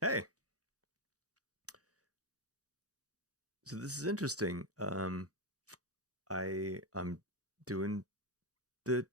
Hey, so this is interesting. I'm doing the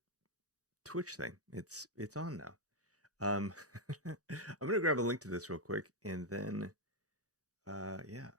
Twitch thing. It's on now. Um, I'm gonna grab a link to this real quick and then yeah,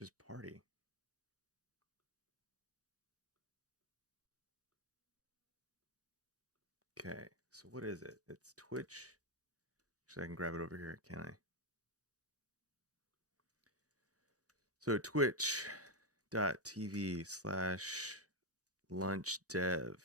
just party. Okay, so what is it? It's Twitch. Actually, I can grab it over here, can I? So twitch.tv/lunchdev.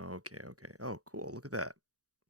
Okay, okay. Oh, cool. Look at that.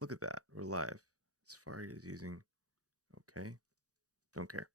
Look at that. We're live. Safari is using. Okay, don't care.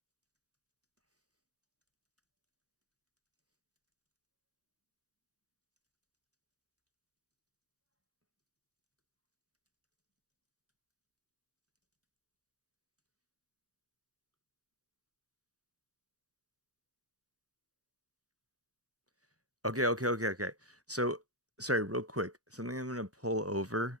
Okay, okay, okay, okay. So, sorry, real quick. Something I'm gonna pull over.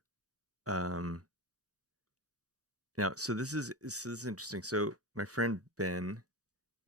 Um, Now, so this is interesting. So, my friend Ben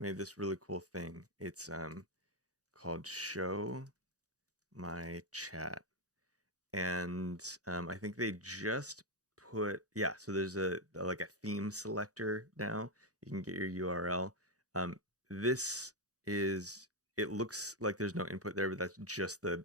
made this really cool thing. It's called Show My Chat, and I think they just put yeah. So there's like a theme selector now. You can get your URL. This is it looks like there's no input there, but that's just the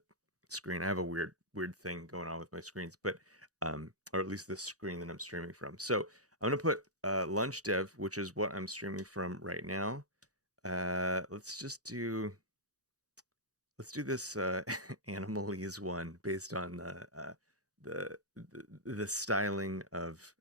screen. I have a weird thing going on with my screens, but or at least the screen that I'm streaming from. So I'm gonna put lunch dev, which is what I'm streaming from right now. Let's just do let's do this Animalese one based on the styling of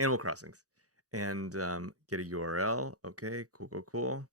Animal Crossings, and get a URL. Okay, cool, cool, cool.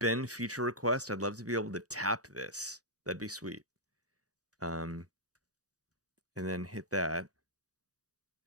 Ben feature request. I'd love to be able to tap this. That'd be sweet. Um, and then hit that.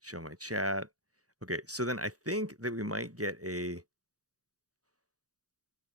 Show my chat. Okay, so then I think that we might get a.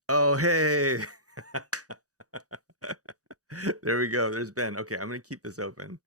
Oh, hey. There we go. There's Ben. Okay, I'm gonna keep this open.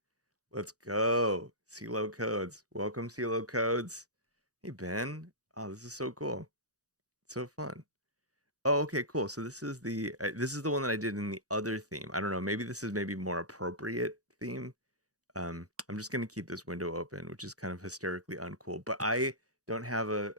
Let's go. CeeLo Codes. Welcome, CeeLo Codes. Hey, Ben. Oh, this is so cool. It's so fun. Oh, okay, cool. So this is the one that I did in the other theme. I don't know. Maybe this is maybe more appropriate theme. I'm just gonna keep this window open, which is kind of hysterically uncool. But I don't have a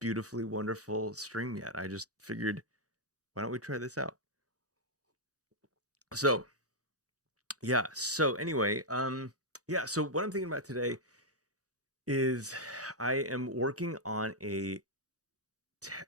beautifully wonderful stream yet. I just figured, why don't we try this out? So yeah. So anyway, yeah. So what I'm thinking about today is I am working on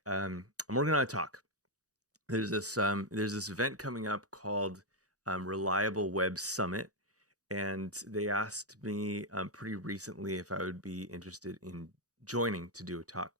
I'm working on a talk. There's this event coming up called Reliable Web Summit, and they asked me pretty recently if I would be interested in joining to do a talk.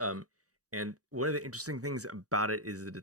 Um, and one of the interesting things about it is that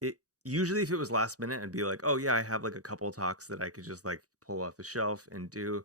it usually if it was last minute, I'd be like, oh yeah, I have like a couple talks that I could just like pull off the shelf and do.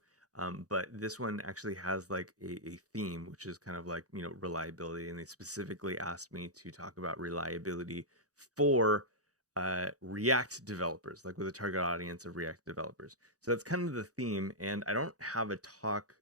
But this one actually has like a theme, which is kind of like reliability, and they specifically asked me to talk about reliability for React developers, like with a target audience of React developers. So that's kind of the theme, and I don't have a talk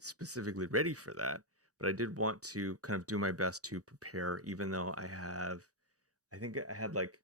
specifically ready for that, but I did want to kind of do my best to prepare, even though I think I had like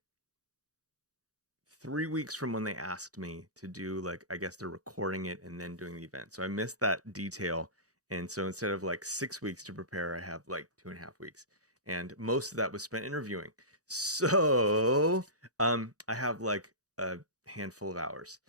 3 weeks from when they asked me to do like I guess they're recording it and then doing the event. So I missed that detail. And so instead of like 6 weeks to prepare, I have like 2.5 weeks. And most of that was spent interviewing. So I have like a handful of hours.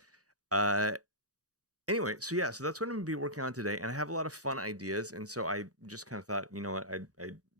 Uh anyway, so yeah, so that's what I'm gonna be working on today. And I have a lot of fun ideas. And so I just kind of thought, you know what, I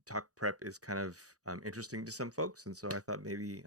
talk prep is kind of interesting to some folks. And so I thought maybe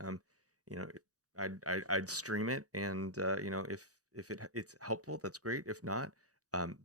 you know, I'd stream it, and if it's helpful, that's great. If not,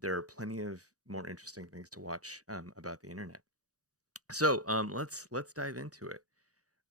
there are plenty of more interesting things to watch about the internet. So let's dive into it.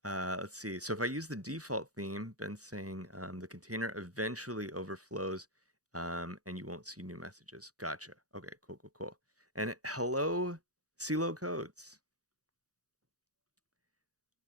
Let's see. So if I use the default theme, Ben's saying the container eventually overflows, and you won't see new messages. Gotcha. Okay, cool, cool, cool. And hello, CeeLo Codes.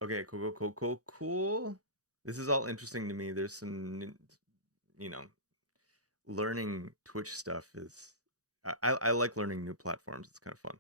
Okay, cool. This is all interesting to me. There's some, you know, learning Twitch stuff is. I like learning new platforms. It's kind of fun.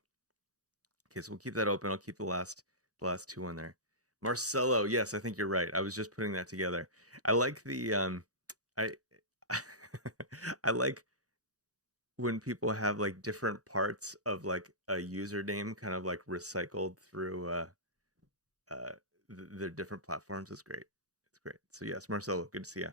Okay, so we'll keep that open. I'll keep the last two on there. Marcelo, yes, I think you're right. I was just putting that together. I like the I I like when people have like different parts of like a username kind of like recycled through uh their different platforms. It's great. It's great. So yes, Marcelo, good to see you.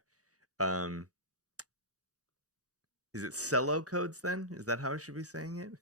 Um is it Cello Codes then? Is that how I should be saying it?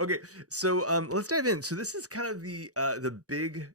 Okay, so let's dive in. So this is kind of the big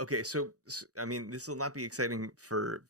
okay, so I mean this will not be exciting for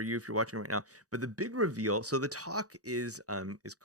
you if you're watching right now, but the big reveal. So the talk is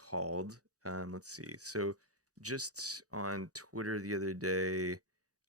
called let's see. So just on Twitter the other day,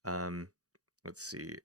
um let's see.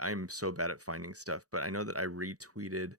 I'm so bad at finding stuff, but I know that I retweeted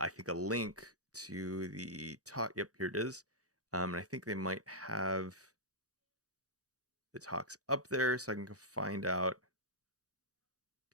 I think a link to the talk. Yep, here it is. And I think they might have the talks up there so I can find out.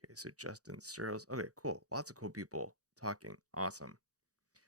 Okay, so Justin Searles. Okay, cool. Lots of cool people talking. Awesome.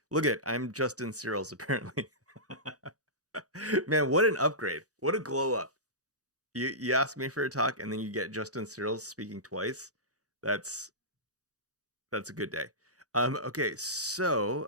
Look at, I'm Justin Searles apparently. Man, what an upgrade. What a glow up. You ask me for a talk and then you get Justin Searles speaking twice. That's a good day. Okay, so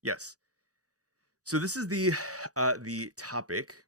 yes. So this is the topic,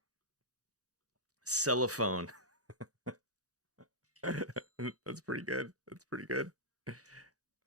cellophone. That's pretty good. That's pretty good.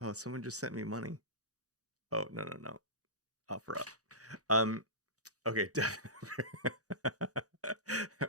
Oh, someone just sent me money. Oh, no. Offer up. Okay.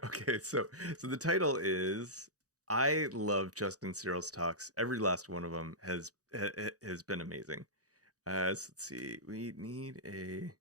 Okay, so the title is I love Justin Searles talks. Every last one of them has been amazing. So let's see. We need a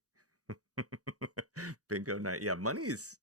bingo night. Yeah, money's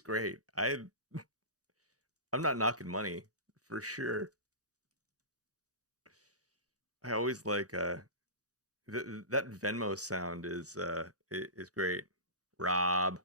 great. I'm not knocking money for sure. I always like that Venmo sound is great. Rob.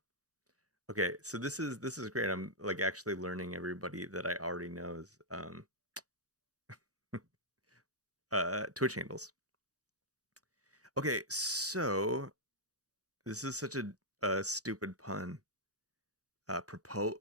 Okay, so this is great. I'm like actually learning everybody that I already know's Twitch handles. Okay, so this is such a stupid pun. Proposal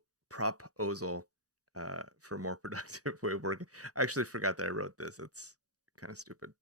for more productive way of working. I actually forgot that I wrote this. It's kind of stupid.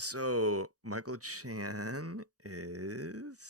So Michael Chan is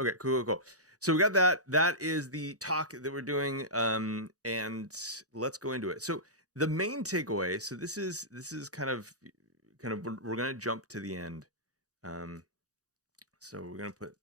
okay. Cool. So we got that. That is the talk that we're doing. And let's go into it. So the main takeaway. So this is kind of we're gonna jump to the end. So we're gonna put,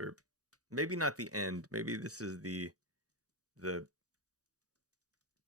or maybe not the end. Maybe this is the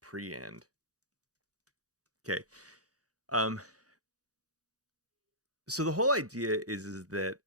pre-end. Okay. So the whole idea is that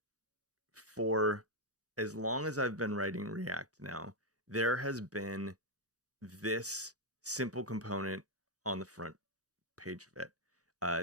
for as long as I've been writing React now, there has been this simple component on the front page of it.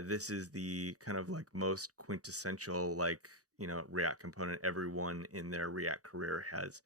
This is the kind of like most quintessential, like, React component everyone in their React career has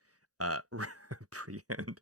pre-end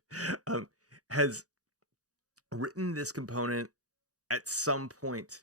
has written this component at some point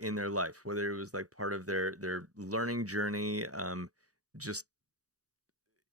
in their life, whether it was like part of their learning journey, just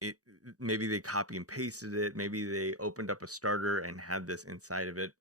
it, maybe they copy and pasted it, maybe they opened up a starter and had this inside of it.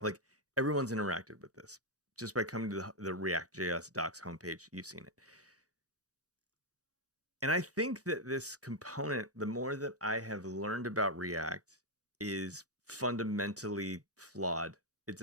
Like everyone's interacted with this just by coming to the React.js docs homepage. You've seen it. And I think that this component, the more that I have learned about React, is fundamentally flawed. It's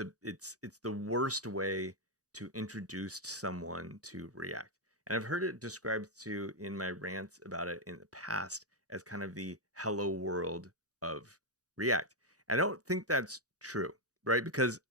the worst way to introduce someone to React. And I've heard it described to in my rants about it in the past as kind of the hello world of React. I don't think that's true, right? Because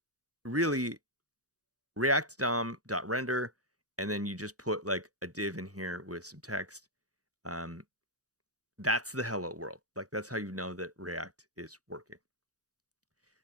really React DOM.render, and then you just put like a div in here with some text. That's the hello world. Like that's how you know that React is working.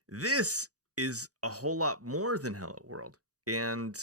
This is a whole lot more than hello world. And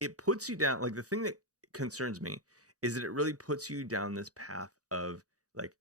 it puts you down. Like the thing that concerns me is that it really puts you down this path of like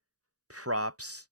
props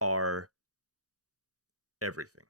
are everything.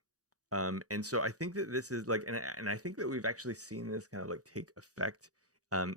And so I think that this is like, and I think that we've actually seen this kind of like take effect.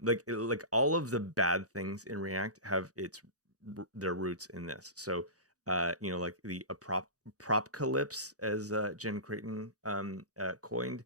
Like all of the bad things in React have their roots in this. So, like the propcalypse, as Jen Creighton coined,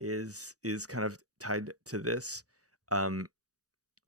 is kind of tied to this.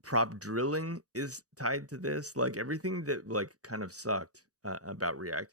Prop drilling is tied to this. Like everything that like kind of sucked about React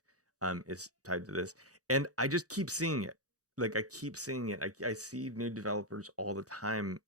is tied to this, and I just keep seeing it. Like I keep seeing it. I see new developers all the time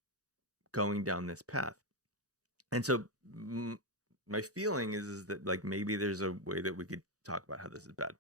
going down this path, and so my feeling is that like maybe there's a way that we could talk about how this is bad.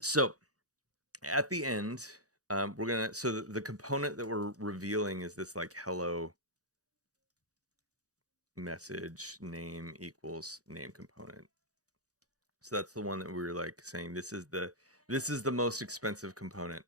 So at the end, we're gonna. So the component that we're revealing is this like hello message name equals name component. So that's the one that we were like saying this is the most expensive component.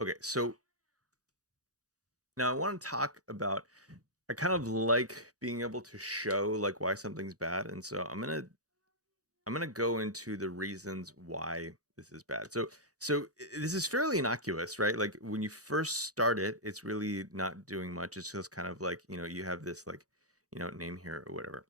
Okay, so now I want to talk about, I kind of like being able to show like why something's bad, and so I'm gonna go into the reasons why this is bad. So this is fairly innocuous, right? Like when you first start it, it's really not doing much. It's just kind of like, you have this like, name here or whatever.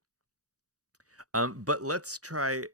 But let's try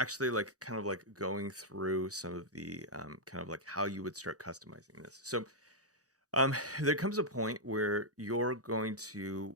actually like kind of like going through some of the kind of like how you would start customizing this. So there comes a point where you're going to,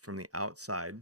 from the outside,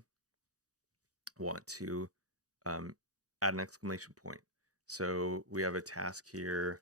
want to add an exclamation point. So we have a task here,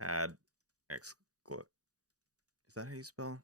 add exclamation. Is that how you spell?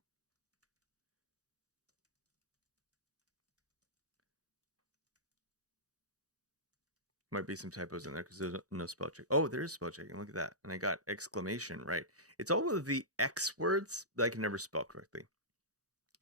Might be some typos in there because there's no spell check. Oh, there is spell checking. Look at that. And I got exclamation right. It's all of the X words that I can never spell correctly.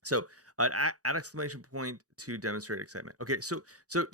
So add exclamation point to demonstrate excitement. Okay, so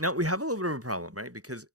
now we have a little bit of a problem, right? Because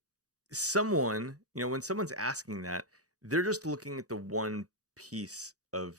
someone, when someone's asking that, they're just looking at the one piece of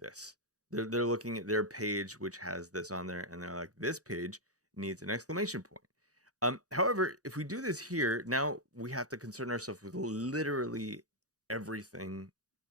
this. They're looking at their page, which has this on there, and they're like, this page needs an exclamation point. However, if we do this here, now we have to concern ourselves with literally everything,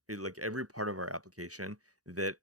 like every part of our application that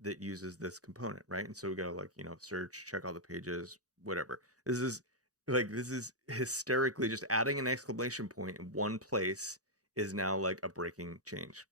that uses this component, right? And so we gotta like, search, check all the pages, whatever. This is hysterically just adding an exclamation point in one place is now like a breaking change.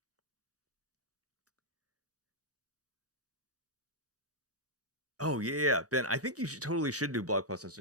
Oh yeah, Ben. I think you totally should do blog posts.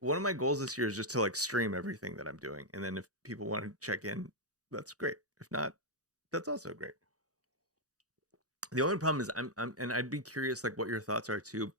One of my goals this year is just to like stream everything that I'm doing, and then if people want to check in, that's great. If not, that's also great. The only problem is and I'd be curious like what your thoughts are too.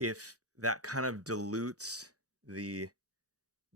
If that kind of dilutes the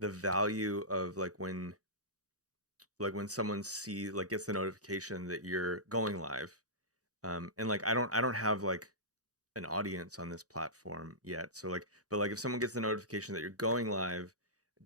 value of like when someone gets the notification that you're going live, and like I don't have like an audience on this platform yet. So like, but like if someone gets the notification that you're going live,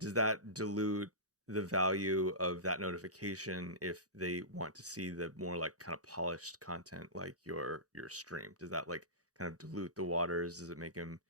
does that dilute the value of that notification if they want to see the more like kind of polished content like your stream? Does that like kind of dilute the waters? Does it make them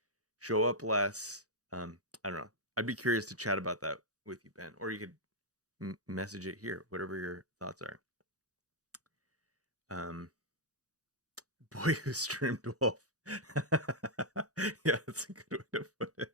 show up less? I don't know. I'd be curious to chat about that with you, Ben, or you could message it here, whatever your thoughts are. Boy who streamed wolf. Yeah, that's a good way to put it.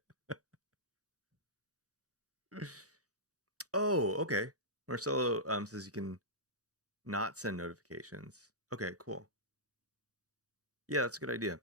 Oh, okay. Marcelo says you can not send notifications. Okay, cool. Yeah, that's a good idea.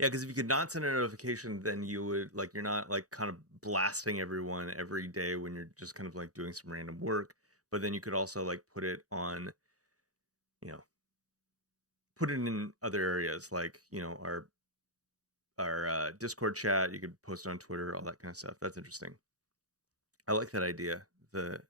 Yeah, because if you could not send a notification, then you would like you're not like kind of blasting everyone every day when you're just kind of like doing some random work. But then you could also like put it on, put it in other areas like our Discord chat. You could post it on Twitter, all that kind of stuff. That's interesting. I like that idea, the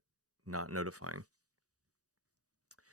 not notifying,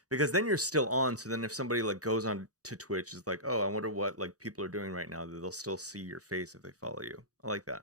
because then you're still on. So then if somebody like goes on to Twitch, is like, oh, I wonder what like people are doing right now, that they'll still see your face if they follow you. I like that.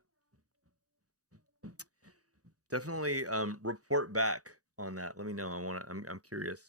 Definitely report back on that. Let me know. I'm curious.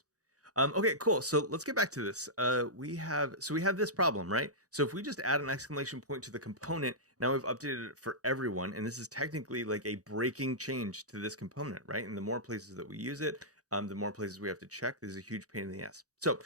Okay, cool. So let's get back to this. We have this problem, right? So if we just add an exclamation point to the component, now we've updated it for everyone, and this is technically like a breaking change to this component, right? And the more places that we use it, the more places we have to check. This is a huge pain in the ass. So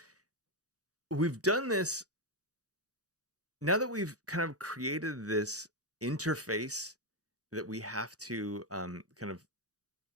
we've done this. Now that we've kind of created this interface that we have to kind of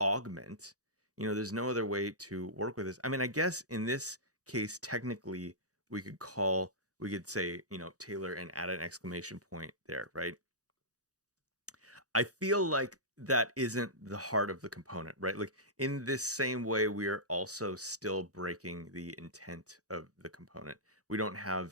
augment, there's no other way to work with this. I mean, I guess in this case, technically, we could say, Taylor and add an exclamation point there, right? I feel like that isn't the heart of the component, right? Like in this same way, we are also still breaking the intent of the component. We don't have,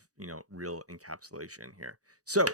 real encapsulation here. So,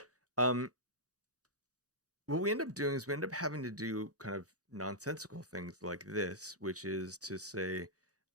what we end up doing is we end up having to do kind of nonsensical things like this, which is to say,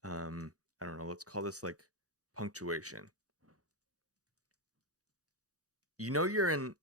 I don't know, let's call this like punctuation. You're in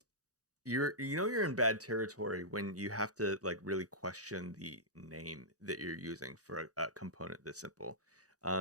bad territory when you have to like really question the name that you're using for a component this simple.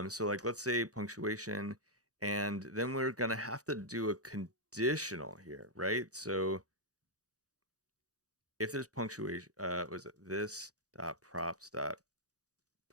So like let's say punctuation, and then we're gonna have to do a conditional here, right? So if there's punctuation, was it this dot props dot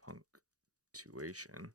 punctuation?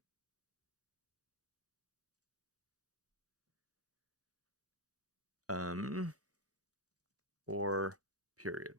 Or period.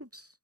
Oops.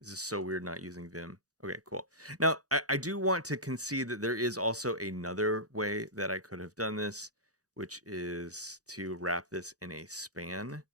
This is so weird not using Vim. Okay, cool. Now, I do want to concede that there is also another way that I could have done this, which is to wrap this in a span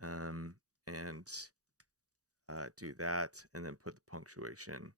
and do that, and then put the punctuation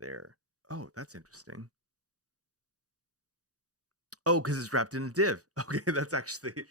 there. Oh, that's interesting. Oh, because it's wrapped in a div. Okay, that's actually...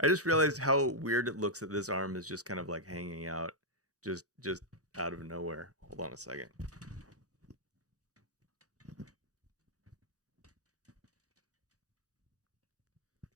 I just realized how weird it looks that this arm is just kind of like hanging out just out of nowhere. Hold on a second.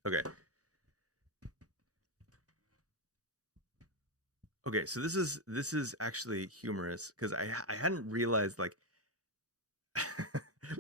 Okay. Okay, so this is actually humorous because I hadn't realized like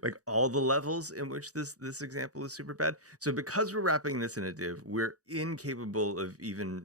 like all the levels in which this example is super bad. So because we're wrapping this in a div, we're incapable of even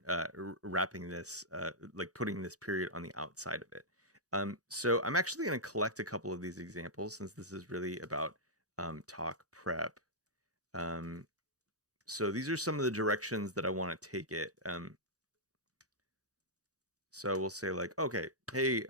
wrapping this, like putting this period on the outside of it. So I'm actually going to collect a couple of these examples since this is really about talk prep. So these are some of the directions that I want to take it. So we'll say like, okay, hey,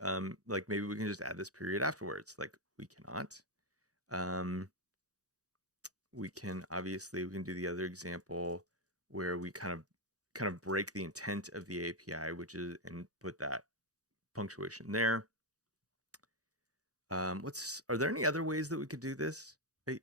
like maybe we can just add this period afterwards. Like we cannot. We can do the other example where we kind of break the intent of the API, which is, and put that punctuation there. Are there any other ways that we could do this?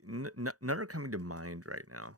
None are coming to mind right now.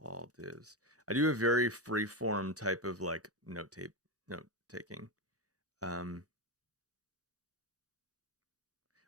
Wall divs. I do a very free form type of like note taking.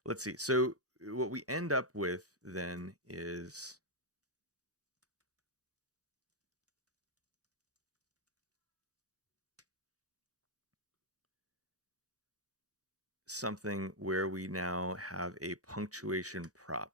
Let's see. So what we end up with then is something where we now have a punctuation prop.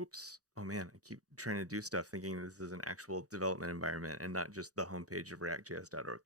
Oops. Oh man, I keep trying to do stuff thinking this is an actual development environment and not just the homepage of reactjs.org.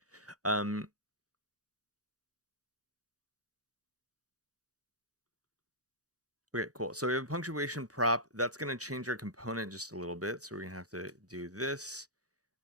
Okay, cool. So we have a punctuation prop. That's going to change our component just a little bit. So we're going to have to do this.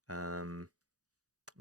I'm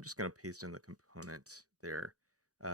just going to paste in the component there.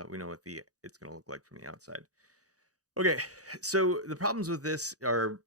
We know what it's going to look like from the outside. Okay, so the problems with this are,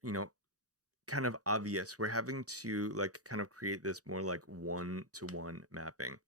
kind of obvious. We're having to like kind of create this more like one-to-one mapping.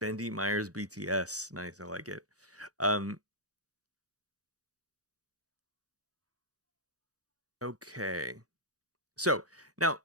Bendy Myers BTS. Nice, I like it. Okay. So now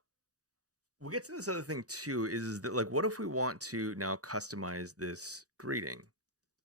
we'll get to this other thing too, is that like, what if we want to now customize this greeting?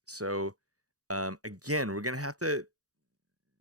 So again, we're going to have to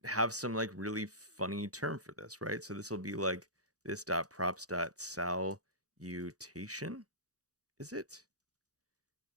have some like really funny term for this, right? So this will be like this dot props dot salutation, is it?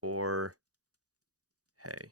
Or hey.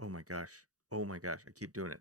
Oh my gosh. Oh my gosh, I keep doing it.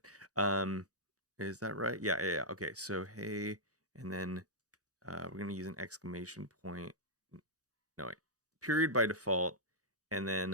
Is that right? Yeah. Okay, so hey, and then we're gonna use an exclamation point. No wait, period by default, and then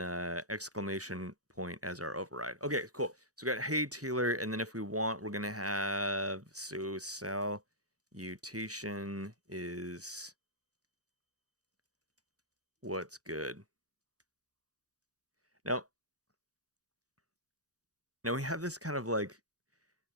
exclamation point as our override. Okay, cool. So we got hey Taylor, and then if we want, we're gonna have so salutation is what's good. Now, now we have this kind of like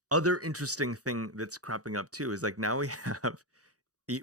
other interesting thing that's cropping up too is like now we have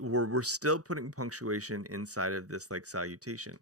we're still putting punctuation inside of this like salutation.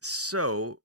So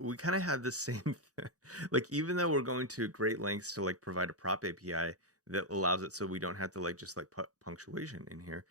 we kind of have the same like even though we're going to great lengths to like provide a prop API that allows it so we don't have to like just like put punctuation in here,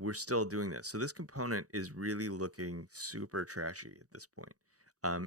we're still doing this. So this component is really looking super trashy at this point.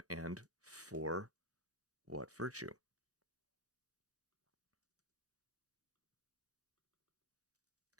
And for what virtue?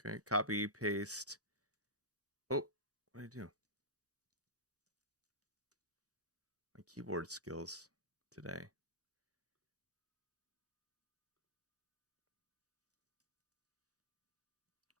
Okay, copy, paste. Oh, what did I do? My keyboard skills today.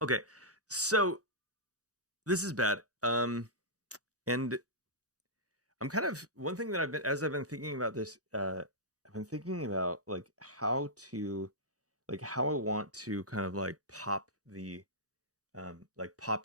Okay, so this is bad. And I'm kind of one thing that I've been thinking about this, I've been thinking about like how to, like how I want to kind of like pop the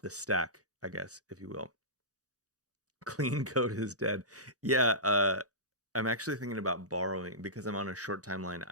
stack, I guess, if you will. Clean code is dead. Yeah, I'm actually thinking about borrowing because I'm on a short timeline.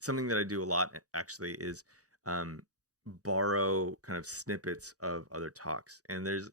Something that I do a lot actually is um, borrow kind of snippets of other talks. And there's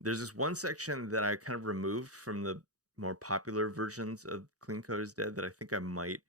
this one section that I kind of removed from the more popular versions of Clean Code is Dead that I think I might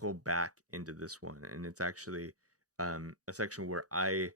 pull back into this one. And it's actually a section where I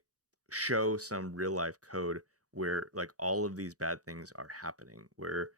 show some real life code where like all of these bad things are happening. Where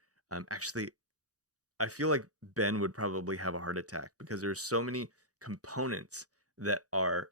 actually, I feel like Ben would probably have a heart attack because there's so many components that are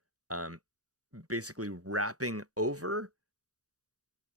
basically wrapping over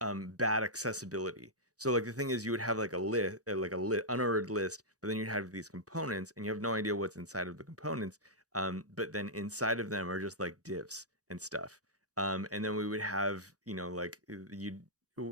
bad accessibility. So like the thing is, you would have like a list, unordered list, but then you'd have these components, and you have no idea what's inside of the components. But then inside of them are just like divs and stuff. And then we would have, like you,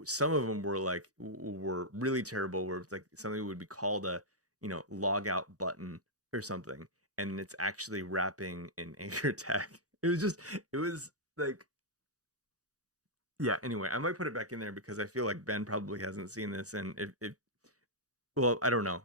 some of them were really terrible. Where it's like something would be called a, log out button or something, and it's actually wrapping an anchor tag. It was like yeah, anyway, I might put it back in there because I feel like Ben probably hasn't seen this, and if well, I don't know.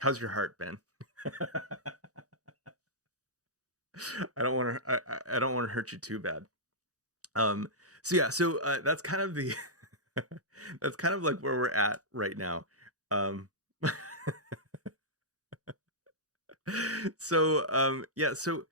How's your heart, Ben? I don't want to I don't want to hurt you too bad. So yeah, so that's kind of the that's kind of like where we're at right now. Um yeah, so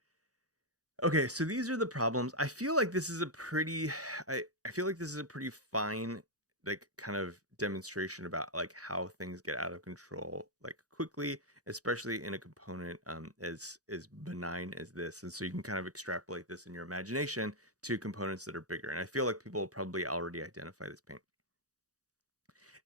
okay, so these are the problems. I feel like this is a pretty I feel like this is a pretty fine like kind of demonstration about like how things get out of control like quickly, especially in a component as benign as this. And so you can kind of extrapolate this in your imagination to components that are bigger. And I feel like people will probably already identify this pain.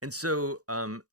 And so I'm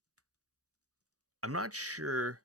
not sure.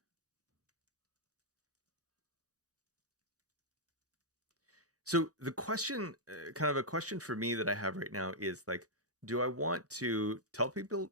So the question, kind of a question for me that I have right now is like, do I want to tell people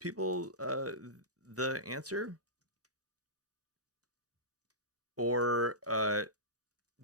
the answer, or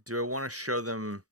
do I want to show them?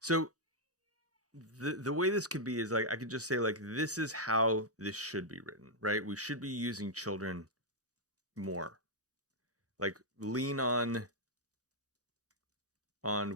So the way this could be is like I could just say like this is how this should be written, right? We should be using children more, like lean on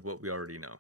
what we already know.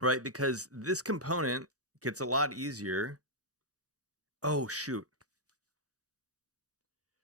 Right, because this component gets a lot easier. Oh shoot.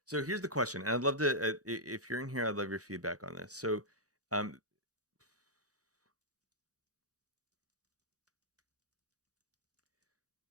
So here's the question, and I'd love to, if you're in here, I'd love your feedback on this. So, um,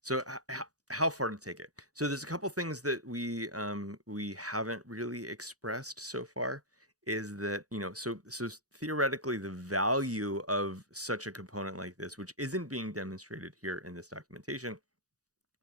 so how far to take it? So there's a couple things that we haven't really expressed so far. Is that, so theoretically the value of such a component like this, which isn't being demonstrated here in this documentation,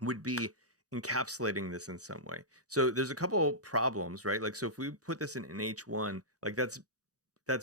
would be encapsulating this in some way. So there's a couple problems, right? Like, so if we put this in an H1, like that's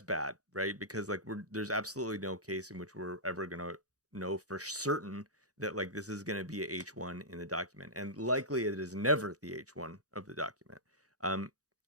bad, right? Because like there's absolutely no case in which we're ever gonna know for certain that like this is gonna be a H1 in the document, and likely it is never the H1 of the document.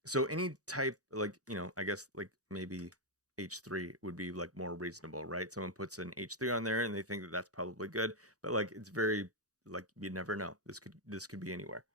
So any type, like, I guess like maybe H3 would be like more reasonable, right? Someone puts an H3 on there and they think that that's probably good, but like it's very, like, you never know. This could be anywhere.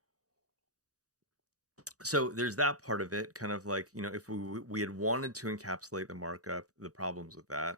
So there's that part of it, kind of like, if we had wanted to encapsulate the markup, the problems with that.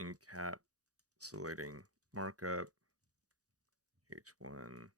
Encapsulating markup H1.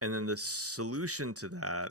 And then the solution to that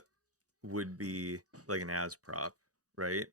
would be like an as prop, right?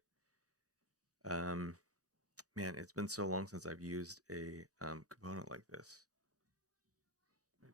Man, it's been so long since I've used a component like this.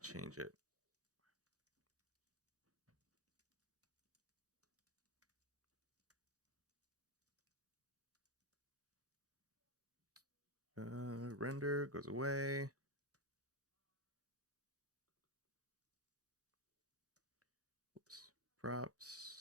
Change it. Render goes away. Oops. Props.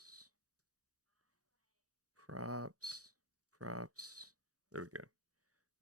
There we go.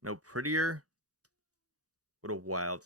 No prettier. What a wild.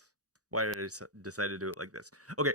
Why did I decide to do it like this? Okay,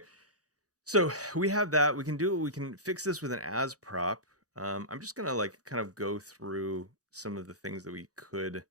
so we have that. We can fix this with an as prop. I'm just gonna like kind of go through some of the things that we could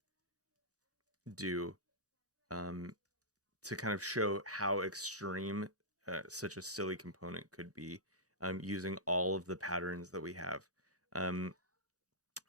do to kind of show how extreme such a silly component could be, using all of the patterns that we have.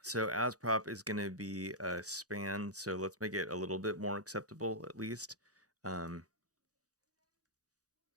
So as prop is going to be a span. So let's make it a little bit more acceptable, at least.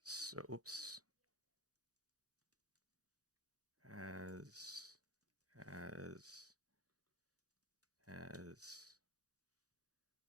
So, oops. As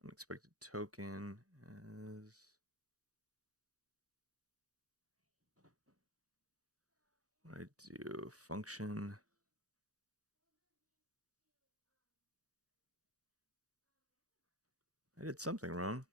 unexpected token as what I do function. I did something wrong.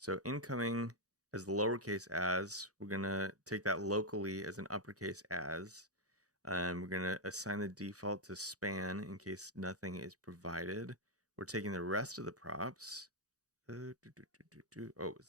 So incoming as the lowercase as, we're gonna take that locally as an uppercase as. We're gonna assign the default to span in case nothing is provided. We're taking the rest of the props. Oh, is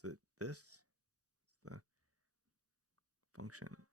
it this? The function.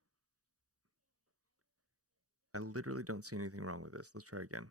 I literally don't see anything wrong with this. Let's try again.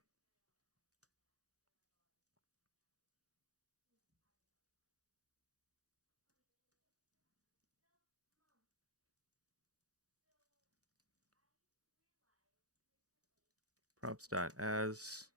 Props.as.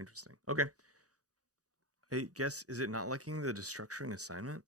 Interesting. Okay. I guess, is it not liking the destructuring assignment?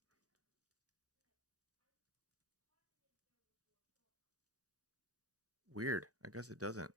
Weird. I guess it doesn't.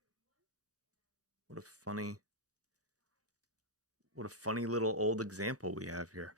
What a funny little old example we have here.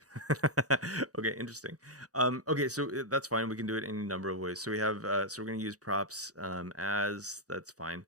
Okay, interesting. Okay, so that's fine. We can do it any number of ways. So we have, so we're going to use props as, that's fine.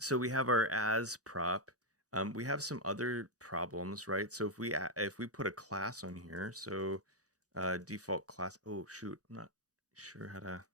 So we have our as prop. We have some other problems, right? So if we put a class on here, so default class. Oh shoot, I'm not sure how to.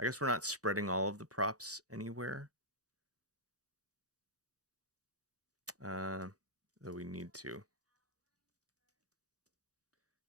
I guess we're not spreading all of the props anywhere. Though we need to.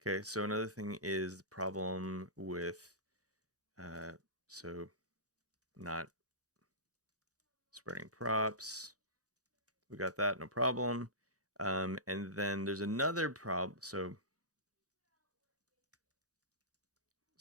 Okay, so another thing is the problem with, so not spreading props. We got that, no problem. And then there's another problem. So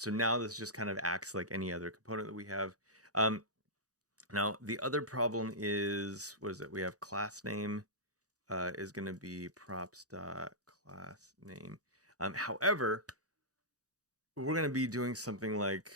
so now this just kind of acts like any other component that we have. Now the other problem is, what is it? We have class name is going to be props dot class name. However, we're going to be doing something like,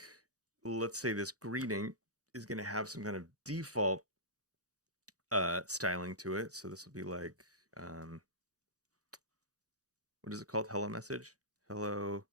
let's say this greeting is going to have some kind of default styling to it. So this will be like, what is it called? Hello message. Hello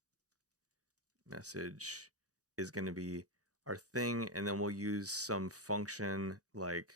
message is going to be our thing, and then we'll use some function like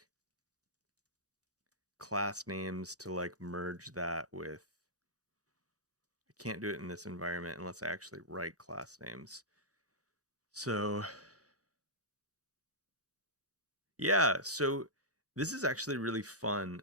class names to like merge that with, I can't do it in this environment unless I actually write class names. So yeah, so this is actually really fun.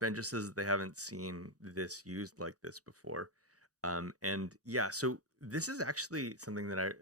Ben just says that they haven't seen this used like this before. And yeah, so this is actually something that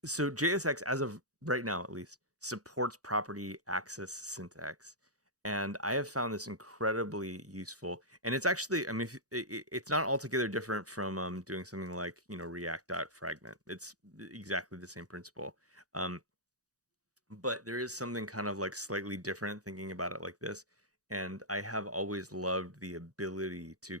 so JSX, as of right now at least, supports property access syntax. And I have found this incredibly useful. And it's actually, I mean, it's not altogether different from doing something like, React.fragment. It's exactly the same principle. But there is something kind of like slightly different thinking about it like this. And I have always loved the ability to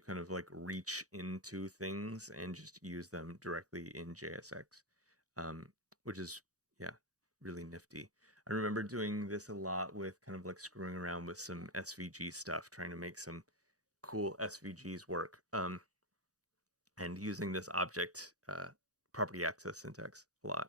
kind of like reach into things and just use them directly in JSX, which is, yeah, really nifty. I remember doing this a lot with kind of like screwing around with some SVG stuff, trying to make some cool SVGs work, and using this object property access syntax a lot.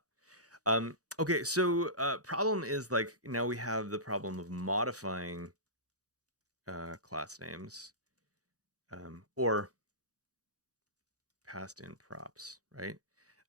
Okay, so problem is, like, now we have the problem of modifying class names or passed in props, right?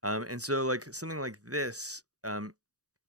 And so like something like this,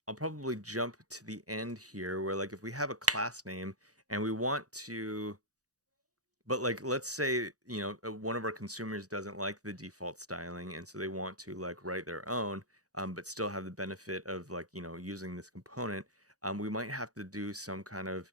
I'll probably jump to the end here where, like, if we have a class name and we want to, but like, let's say, one of our consumers doesn't like the default styling, and so they want to like write their own, but still have the benefit of like, using this component. We might have to do some kind of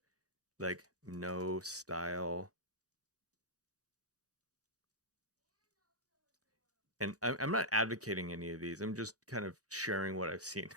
like no style. And I'm not advocating any of these. I'm just kind of sharing what I've seen.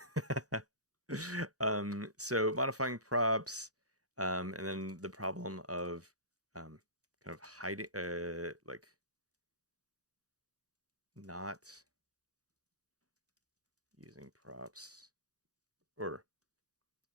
So modifying props, and then the problem of kind of hiding, like not using props, or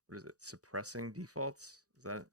what is it? Suppressing defaults? Is that?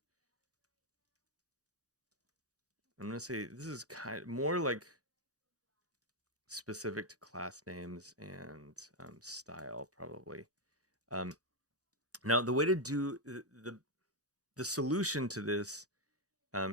I'm gonna say this is kind of more like specific to class names and style, probably. Now the way to do the solution to this,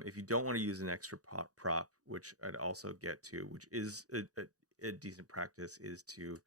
if you don't want to use an extra prop, which I'd also get to, which is a decent practice, is to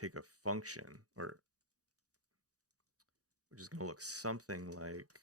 take a function, or which is going to look something like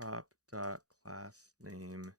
prop dot class name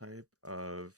type of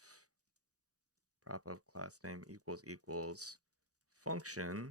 prop of class name equals function.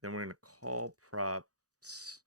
Then we're going to call props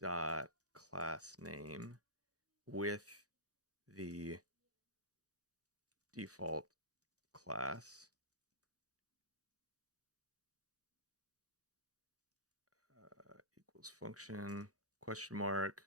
dot class name with the default class. Equals function question mark.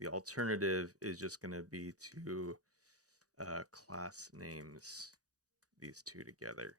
The alternative is just going to be to class names these two together.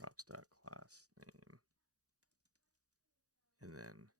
Props dot class name, and then,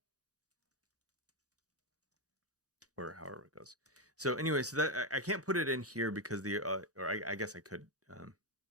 or however it goes. So anyway, so that I can't put it in here because or I guess I could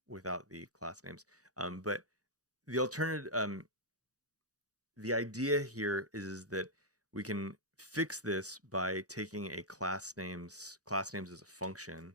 without the class names. But the alternative, the idea here is that we can fix this by taking a class names as a function.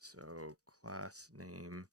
So class name,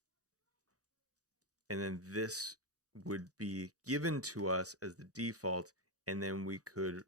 and then this would be given to us as the default, and then we could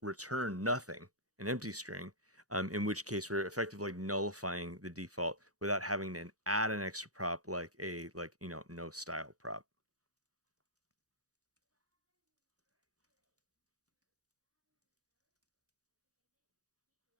return nothing, an empty string. in which case we're effectively nullifying the default without having to add an extra prop like a no style prop.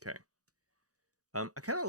Okay. I kind of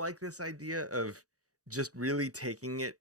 like this idea of just really taking it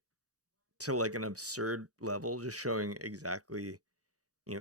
to like an absurd level, just showing exactly,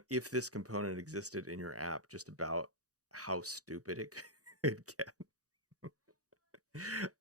if this component existed in your app, just about how stupid it could get.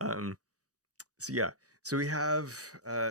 um, so yeah, so we have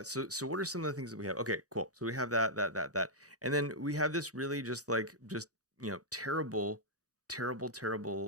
so what are some of the things that we have? Okay, cool. So we have that, and then we have this really just terrible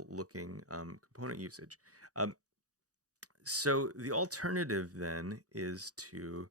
looking component usage. So the alternative then is to,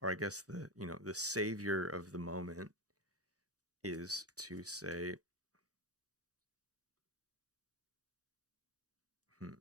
or I guess the savior of the moment is to say, hmm.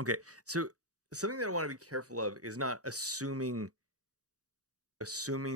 Okay, so something that I want to be careful of is not assuming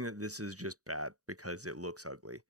that this is just bad because it looks ugly.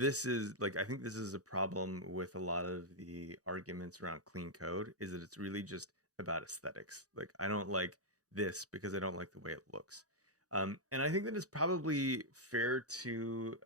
This is like, I think this is a problem with a lot of the arguments around clean code, is that it's really just about aesthetics. Like, I don't like this because I don't like the way it looks. And I think that it's probably fair to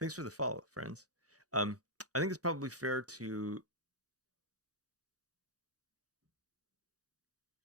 thanks for the follow, friends. I think it's probably fair to,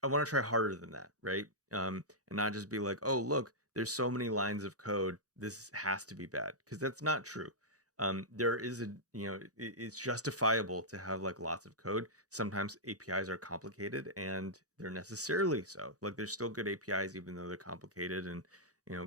I want to try harder than that, right? And not just be like, oh, look, there's so many lines of code, this has to be bad, because that's not true. There is it's justifiable to have like lots of code. Sometimes APIs are complicated, and they're necessarily so. Like, there's still good APIs even though they're complicated and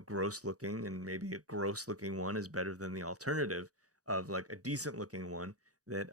gross looking, and maybe a gross looking one is better than the alternative of like a decent looking one that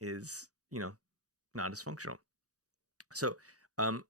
is not as functional. So um,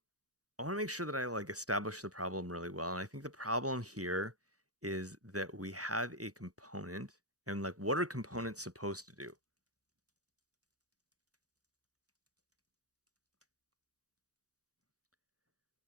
I want to make sure that I like establish the problem really well. And I think the problem here is that we have a component, and like, what are components supposed to do?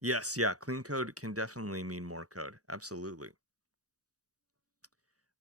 Yes, yeah, clean code can definitely mean more code. Absolutely.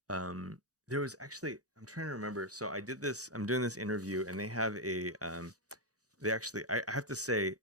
There was actually, I'm trying to remember. So I'm doing this interview, and they have they actually, I have to say,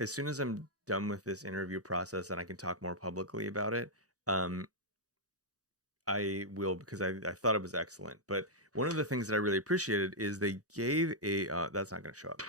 as soon as I'm done with this interview process and I can talk more publicly about it, um, I will, because I thought it was excellent. But one of the things that I really appreciated is they gave a that's not going to show up.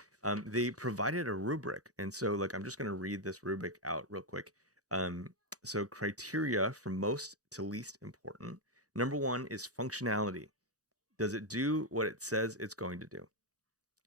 They provided a rubric, and so like, I'm just going to read this rubric out real quick. So criteria from most to least important. Number one is functionality. Does it do what it says it's going to do?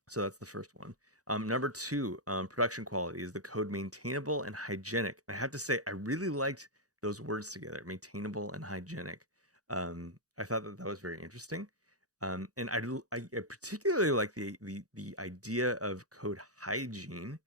So that's the first one. Number two, production quality. Is the code maintainable and hygienic? I have to say, I really liked those words together, maintainable and hygienic. I thought that that was very interesting. And I particularly like the idea of code hygiene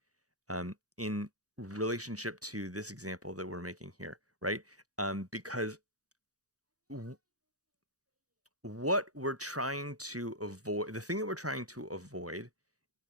in relationship to this example that we're making here, right? Because what we're trying to avoid, the thing that we're trying to avoid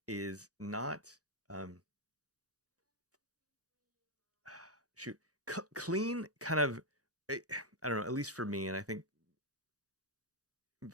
is not um shoot clean kind of, I don't know, at least for me, and I think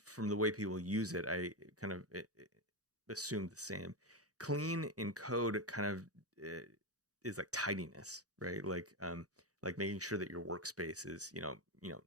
from the way people use it, I kind of assume the same. Clean in code kind of is like tidiness, right? Like making sure that your workspace is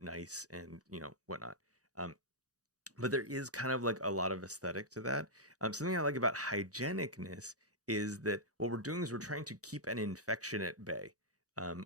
nice and whatnot. um but there is kind of like a lot of aesthetic to that. Something I like about hygienicness is that what we're doing is we're trying to keep an infection at bay.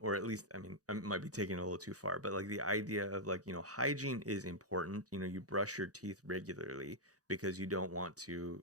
Or at least, I mean, I might be taking it a little too far, but like, the idea of like, hygiene is important. You brush your teeth regularly because you don't want to,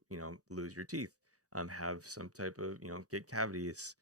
lose your teeth, have some type of, get cavities.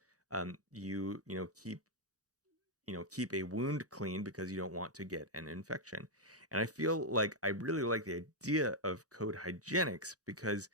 Keep a wound clean because you don't want to get an infection. And I feel like I really like the idea of code hygienics, because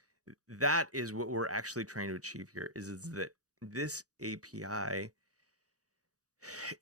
that is what we're actually trying to achieve here, is that this API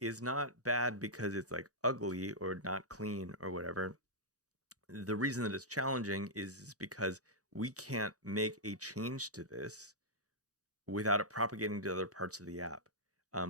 is not bad because it's like ugly or not clean or whatever. The reason that it's challenging is because we can't make a change to this without it propagating to other parts of the app.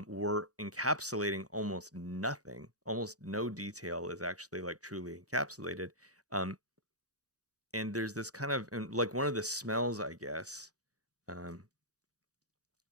we're encapsulating almost nothing. Almost no detail is actually like truly encapsulated. And there's this kind of, and like one of the smells, I guess.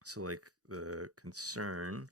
So like the concern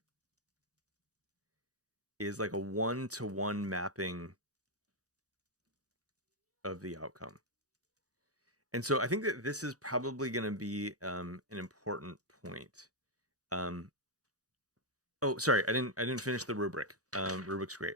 is like a 1-to-1 mapping of the outcome. And so I think that this is probably going to be an important point. Oh, sorry, I didn't finish the rubric. Rubric's great.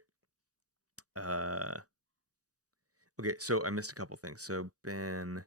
Okay, so I missed a couple things. So Ben,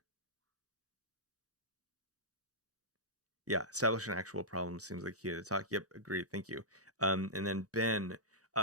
yeah, establish an actual problem seems like he had to talk. Yep, agreed. Thank you. And then Ben,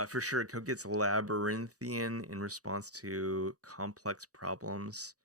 for sure, code gets labyrinthian in response to complex problems.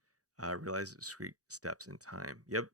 Realize discrete steps in time. Yep.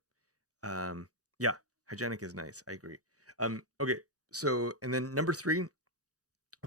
Yeah, hygienic is nice. I agree. Okay, so and then number 3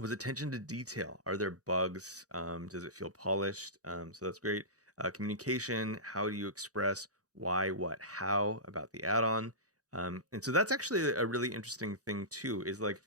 was attention to detail. Are there bugs? Does it feel polished? So that's great. Communication. How do you express why, what, how about the add-on? And so that's actually a really interesting thing too. Is like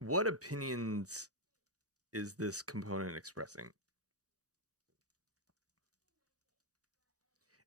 what opinions is this component expressing?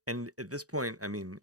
And at this point, I mean,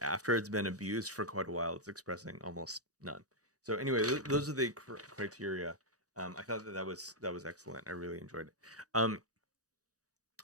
after it's been abused for quite a while, it's expressing almost none. So anyway, those are the criteria. I thought that was excellent. I really enjoyed it.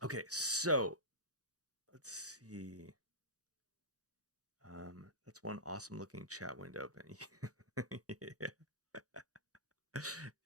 Okay, so let's see. That's one awesome looking chat window, Benny. Yeah.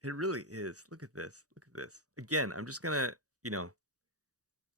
It really is. Look at this. Look at this. Again, I'm just gonna,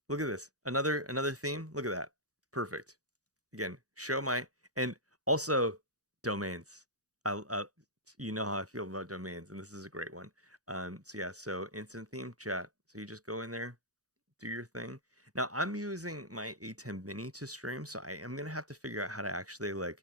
look at this. Another theme. Look at that. Perfect. Again, show my, and also domains. You know how I feel about domains, and this is a great one. So yeah, so instant theme chat. So you just go in there, do your thing. Now I'm using my A10 Mini to stream, so I am gonna have to figure out how to actually like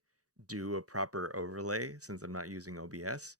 do a proper overlay since I'm not using OBS.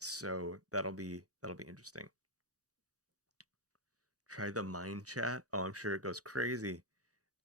So that'll be interesting. Try the mind chat. Oh, I'm sure it goes crazy.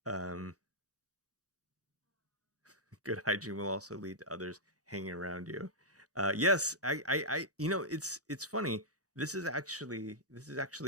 Good hygiene will also lead to others hanging around you. Yes, it's funny. This is actually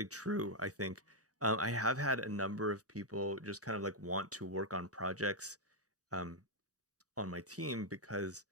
true. I think I have had a number of people just kind of like want to work on projects on my team because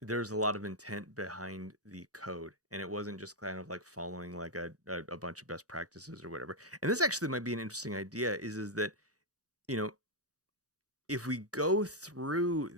there's a lot of intent behind the code, and it wasn't just kind of like following like a bunch of best practices or whatever. And this actually might be an interesting idea. Is that if we go through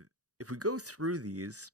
these,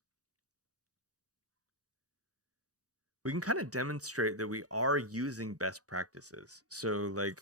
we can kind of demonstrate that we are using best practices. So like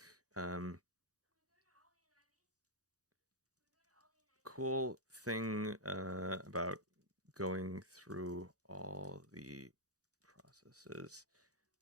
cool thing about going through all the processes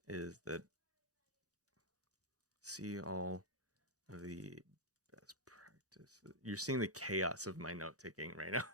is that see all of the best practices. You're seeing the chaos of my note taking right now.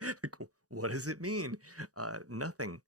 Like, what does it mean? Nothing.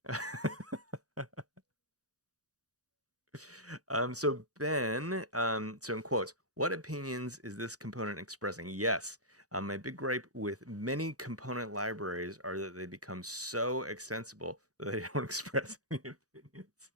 So Ben, so in quotes, what opinions is this component expressing? Yes. My big gripe with many component libraries are that they become so extensible that they don't express any opinions.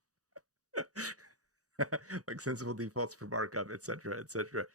Like sensible defaults for markup, etc., etc.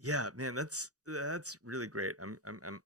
Yeah, man, that's really great. I'm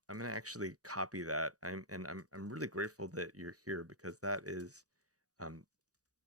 gonna actually copy that. I'm really grateful that you're here because that is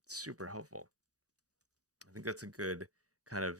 super helpful. I think that's a good kind of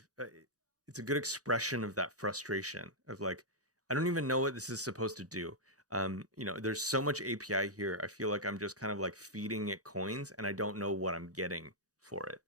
it's a good expression of that frustration of like I don't even know what this is supposed to do. There's so much API here. I feel like I'm just kind of like feeding it coins and I don't know what I'm getting for it.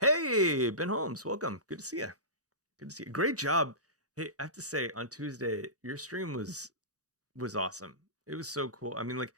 Hey, Ben Holmes, welcome. Good to see you. Good to see you. Great job. Hey, I have to say, on Tuesday, your stream was awesome. It was so cool. I mean, like,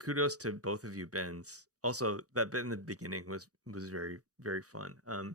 kudos to both of you, Bens. Also, that bit in the beginning was very, very fun. All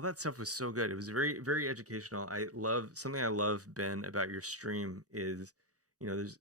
that stuff was so good. It was very, very educational. I love, Ben, about your stream is, there's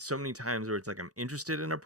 so many times where it's like I'm interested in a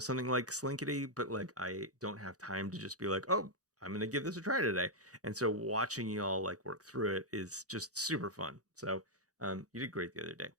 something like Slinkity, but like I don't have time to just be like, oh, I'm gonna give this a try today. And so watching y'all like work through it is just super fun. So you did great the other day.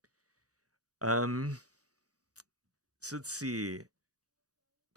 So let's see.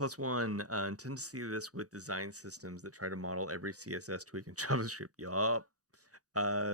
+1, tend to see this with design systems that try to model every CSS tweak in JavaScript. Yup.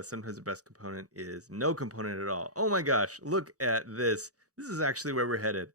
Sometimes the best component is no component at all. Oh my gosh, look at this. This is actually where we're headed.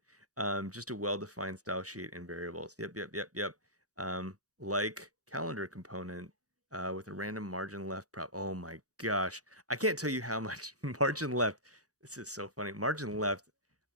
Just a well-defined style sheet and variables. Yep. Like calendar component with a random margin left prop. Oh my gosh. I can't tell you how much margin left. This is so funny. Margin left,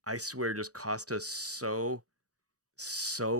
I swear, just cost us so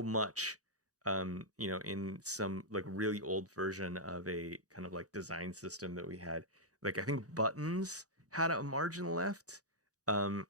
much. In some like really old version of a kind of like design system that we had. Like I think buttons had a margin left. Um,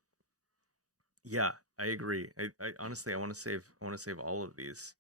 yeah, I agree. I honestly I want to save all of these.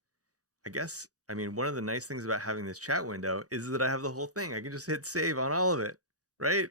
I guess I mean one of the nice things about having this chat window is that I have the whole thing. I can just hit save on all of it, right?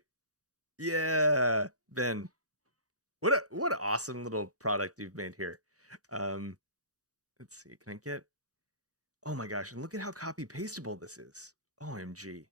Yeah, Ben. What an awesome little product you've made here. Um, let's see. Can I get Oh my gosh, and look at how copy pastable this is. OMG.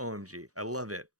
OMG. I love it.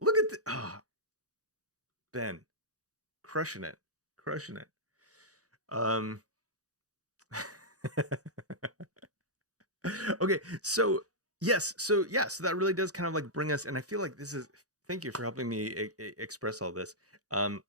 Look at the Ben. Crushing it. Crushing it. Um Okay, so yes, so yeah, so that really does kind of like bring us, and I feel like this is thank you for helping me express all this. Um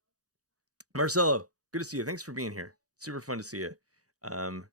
Marcelo, good to see you. Thanks for being here. Super fun to see you. Um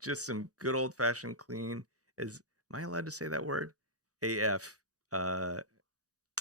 just some good old fashioned clean. Am I allowed to say that word? AF. I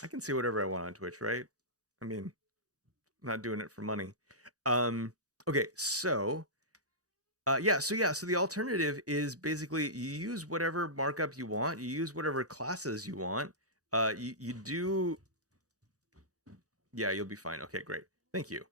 can say whatever I want on Twitch, right? I mean, I'm not doing it for money. Okay, so so the alternative is basically you use whatever markup you want, you use whatever classes you want. You do Yeah, you'll be fine. Okay, great. Thank you.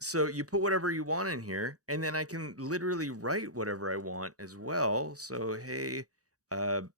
So you put whatever you want in here, and then I can literally write whatever I want as well. So hey, who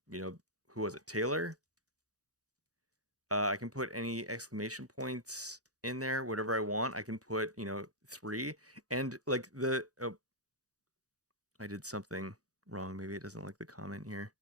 was it? Taylor. I can put any exclamation points in there, whatever I want. I can put 3, and like I did something wrong. Maybe it doesn't like the comment here.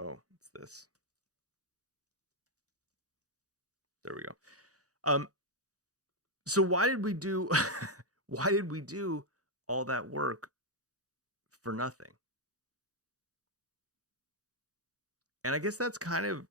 Oh, it's this. There we go. So why did we do all that work for nothing? And I guess that's kind of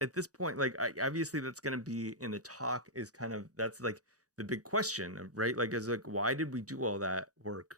at this point, like obviously that's going to be in the talk, is kind of that's like the big question, right? Like is like why did we do all that work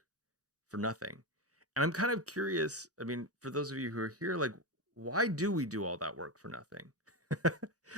for nothing? And I'm kind of curious. I mean, for those of you who are here, like why do we do all that work for nothing?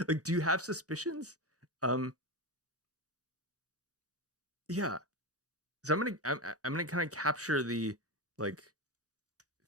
Like, do you have suspicions? Um, yeah. So I'm gonna kind of capture the like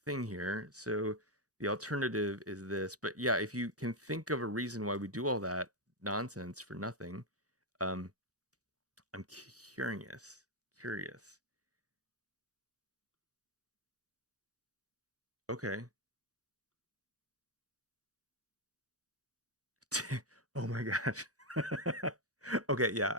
thing here. So the alternative is this, but yeah, if you can think of a reason why we do all that nonsense for nothing, I'm curious. Okay. Oh my gosh. Okay, yeah,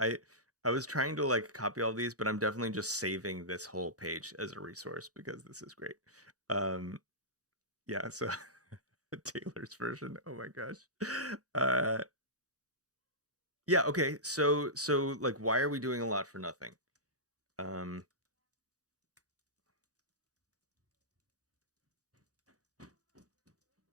I was trying to like copy all these, but I'm definitely just saving this whole page as a resource because this is great. Yeah, so Taylor's version. Oh my gosh. Yeah, okay. So like why are we doing a lot for nothing? Um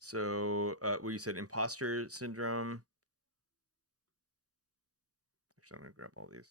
so what you said, imposter syndrome. Actually, I'm gonna grab all these.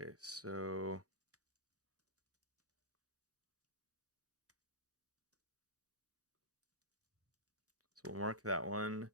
Okay, so we'll mark that one.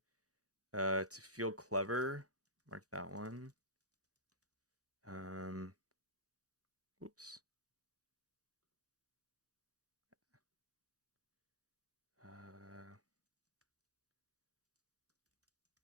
To feel clever, mark that one. Oops.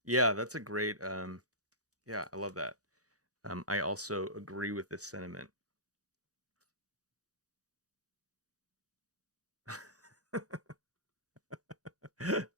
Yeah, that's a great. Yeah, I love that. I also agree with this sentiment.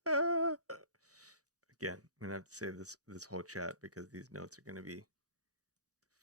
Again, I'm gonna have to save this whole chat because these notes are gonna be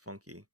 funky.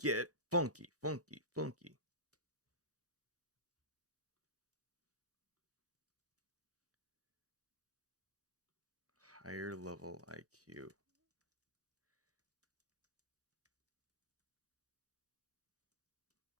Get funky, funky, funky. Higher level IQ.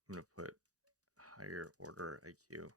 I'm gonna put higher order IQ.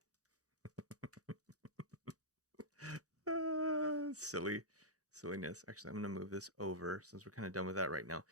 Silliness. Actually, I'm gonna move this over since we're kind of done with that right now.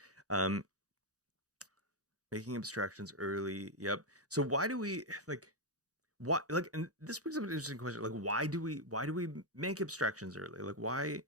Making abstractions early. Yep. So why do we like? Why like? And this brings up an interesting question. Like, why do we make abstractions early? Like, why?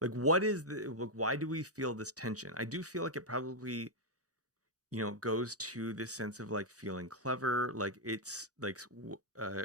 Like, what is the like? Why do we feel this tension? I do feel like it probably goes to this sense of like feeling clever, like it's like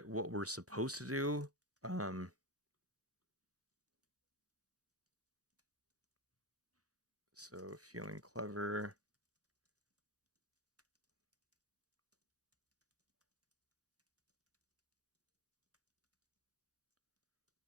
what we're supposed to do. So feeling clever,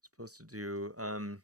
supposed to do. I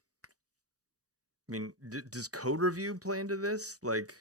mean, does code review play into this? Like,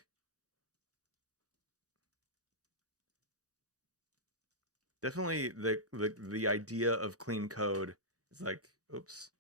definitely the idea of clean code is like, oops,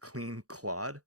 clean code.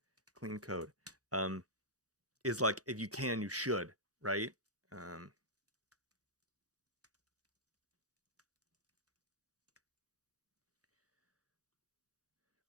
Is like, if you can, you should, right?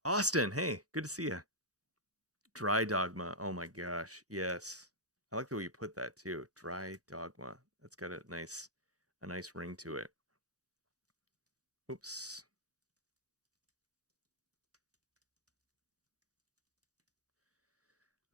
Austin, hey, good to see you. Dry dogma. Oh my gosh, yes. I like the way you put that too. Dry dogma. That's got a nice ring to it. Oops.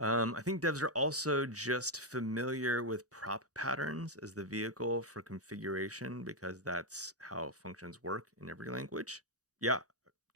I think devs are also just familiar with prop patterns as the vehicle for configuration because that's how functions work in every language. Yeah,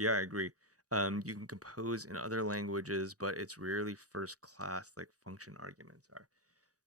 I agree. You can compose in other languages, but it's rarely first class like function arguments are.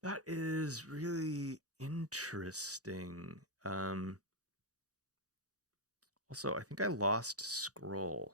That is really interesting. Also, I think I lost scroll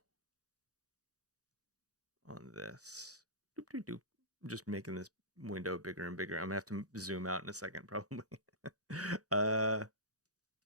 on this. Doop, doop, doop. I'm just making this window bigger and bigger. I'm gonna have to zoom out in a second, probably.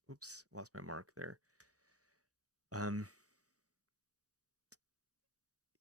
Oops, lost my mark there.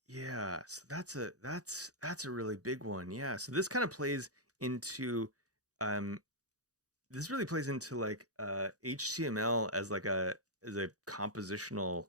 Yeah, so that's a really big one. Yeah, so this kind of plays into, this really plays into like HTML as like a compositional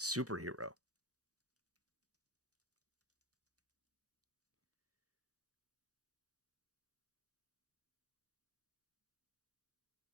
superhero.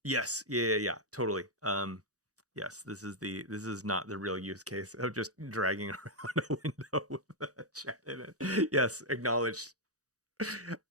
Yes, yeah, totally. Yes, this is not the real use case of just dragging around a window with a chat in it. Yes, acknowledged.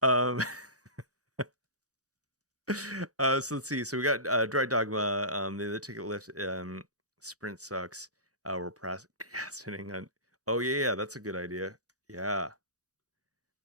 Um, so let's see. So we got Dry Dogma, the other ticket lift, Sprint sucks. We're procrastinating on. Oh yeah, that's a good idea. Yeah,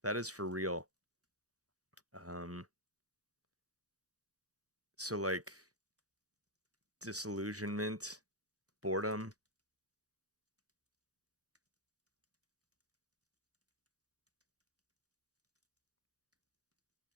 that is for real. So like disillusionment, boredom.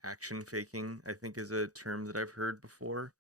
Action faking, I think, is a term that I've heard before.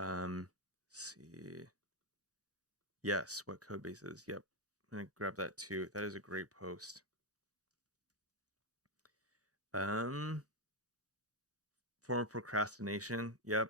Let's see. Yes, what code bases? Yep. I'm gonna grab that too. That is a great post. Form of procrastination. Yep.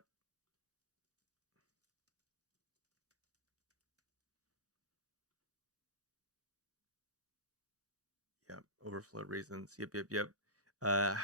Yep. Overflow reasons. Yep. Uh,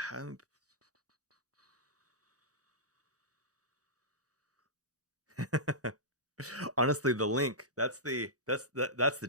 Honestly, the link, that's the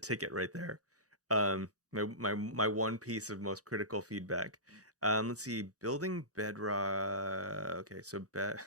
ticket right there. My one piece of most critical feedback. Let's see, building bedrock. Okay, so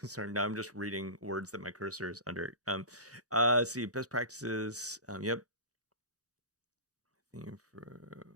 sorry, now I'm just reading words that my cursor is under. Let's see, best practices. Yep. Theme for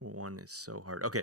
one is so hard. Okay.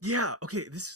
Yeah, okay, this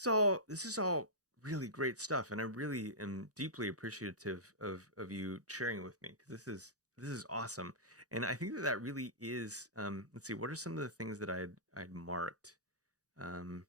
is all really great stuff, and I really am deeply appreciative of you sharing it with me, because this is awesome. And I think that that really is. Let's see, what are some of the things that I'd marked? Um,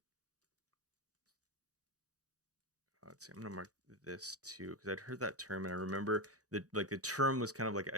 let's see, I'm gonna mark this too, because I'd heard that term, and I remember that, like, the term was kind of like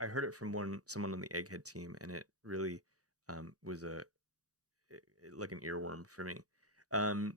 I heard it from someone on the Egghead team, and it really was like an earworm for me.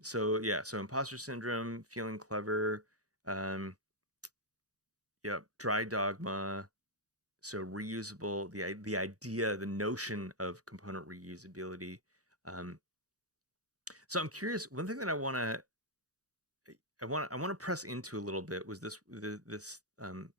So yeah, so imposter syndrome, feeling clever, um, yep, dry dogma. So reusable, the idea, the notion of component reusability. Um, so I'm curious. One thing that I want to press into a little bit was this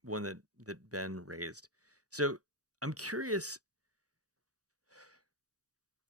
one that Ben raised. So I'm curious.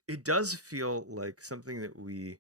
It does feel like something that we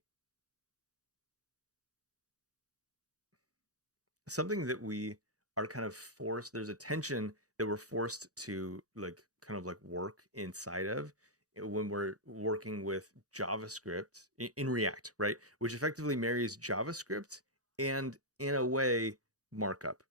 are kind of forced. There's a tension that we're forced to, like, kind of like work inside of when we're working with JavaScript in React, right? Which effectively marries JavaScript and, in a way, markup.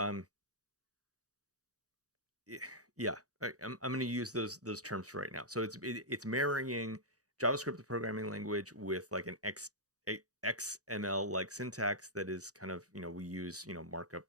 Um, yeah, I'm going to use those terms for right now. So it's marrying JavaScript, the programming language, with like an XML like syntax that is kind of, we use, markup,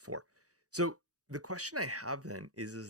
for. So the question I have then is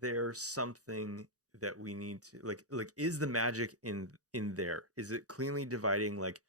there something that we need to, like, is the magic in there? Is it cleanly dividing, like,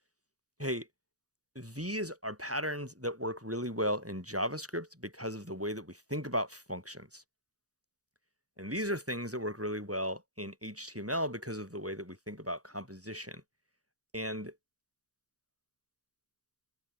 hey, these are patterns that work really well in JavaScript because of the way that we think about functions. And these are things that work really well in HTML because of the way that we think about composition. And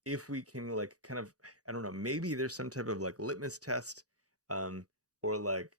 if we can, like, kind of, I don't know, maybe there's some type of like litmus test, um, or like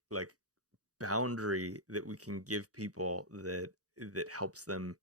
boundary that we can give people that helps them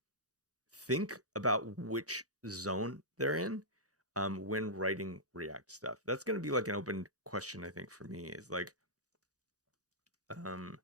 think about which zone they're in, when writing React stuff. That's going to be like an open question, I think, for me, is like, um,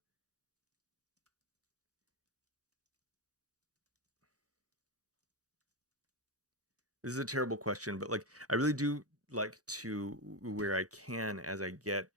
this is a terrible question, but like, I really do like to, where I can, as I get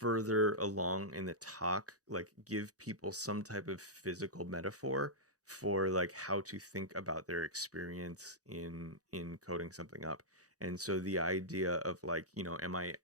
further along in the talk, like, give people some type of physical metaphor for like how to think about their experience in coding something up. And so the idea of, like, am I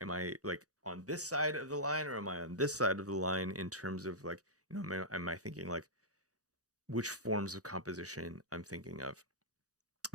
like on this side of the line, or am I on this side of the line, in terms of, like, am I thinking, like, which forms of composition I'm thinking of?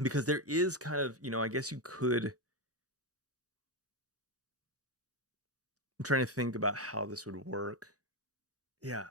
Because there is kind of, I guess you could, I'm trying to think about how this would work. Yeah,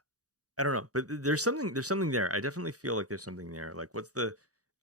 I don't know, but there's something there. I definitely feel like there's something there. Like, what's the,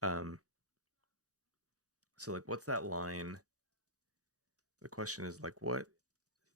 um so, like, what's that line? The question is, like, what is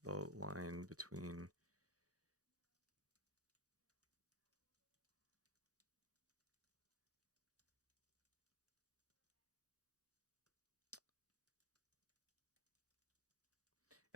the line between,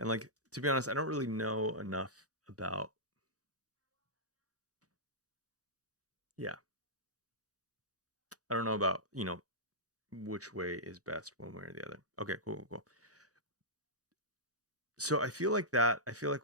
and, like, to be honest, I don't really know enough about, yeah, I don't know about, which way is best, one way or the other. Okay, cool, cool, cool. So I feel like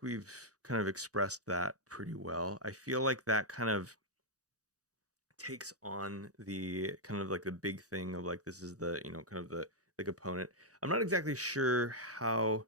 we've kind of expressed that pretty well. I feel like that kind of takes on the kind of like the big thing of, like, this is the, kind of the component. I'm not exactly sure how.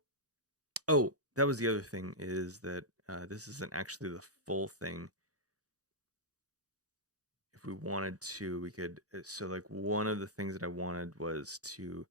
Oh, that was the other thing, is that this isn't actually the full thing. If we wanted to, we could. So, like, one of the things that I wanted was to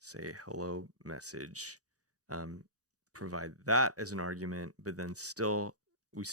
say hello message, um, provide that as an argument, but then still, we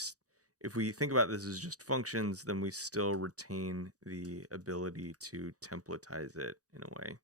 if we think about this as just functions, then we still retain the ability to templatize it in a way.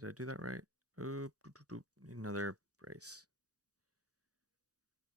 Did I do that right? Oh, need another brace.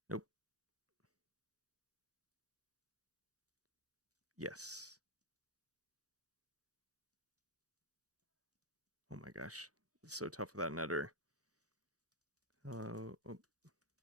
Nope. Yes. Oh my gosh, it's so tough without an editor. Hello,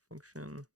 function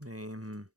name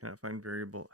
Cannot find variable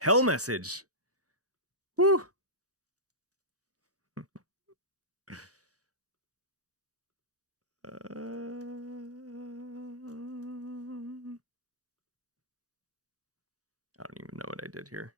hell message. Woo. I don't even know what I did here.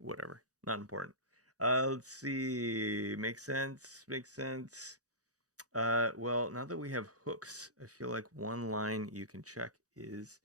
Whatever, not important. Let's see. Makes sense. Makes sense. Well, now that we have hooks, I feel like one line you can check is,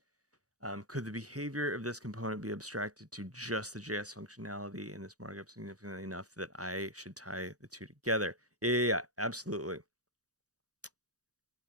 could the behavior of this component be abstracted to just the JS functionality in this markup significantly enough that I should tie the two together? Yeah, absolutely.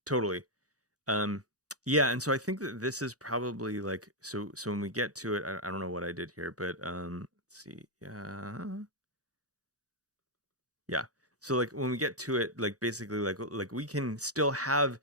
Totally. Yeah, and so I think that this is probably like, so when we get to it, I don't know what I did here, but let's see. Yeah. So like when we get to it, like basically like we can still have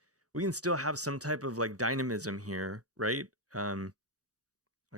some type of like dynamism here, right? I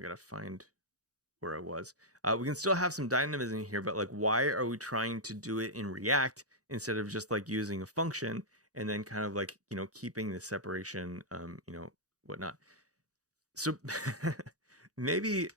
gotta find where I was. We can still have some dynamism here, but like why are we trying to do it in React instead of just like using a function and then kind of like, keeping the separation, whatnot. So maybe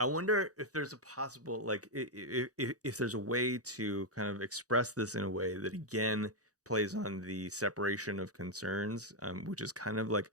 I wonder if there's a possible, like, if there's a way to kind of express this in a way that again plays on the separation of concerns, which is kind of like,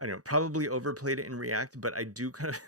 I don't know, probably overplayed it in React, but I do kind of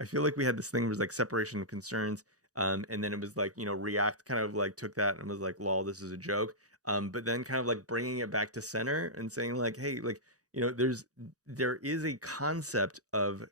I feel like we had this thing where it was like separation of concerns, and then it was like, React kind of like took that and was like, lol, this is a joke. But then kind of like bringing it back to center and saying like, hey, like, there is a concept of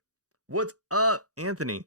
what's up, Anthony.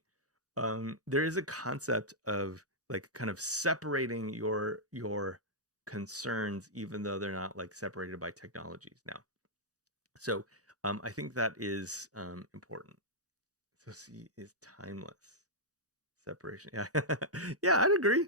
There is a concept of like kind of separating your concerns, even though they're not like separated by technologies now. So I think that is important. So C is timeless separation. Yeah, yeah, I'd agree.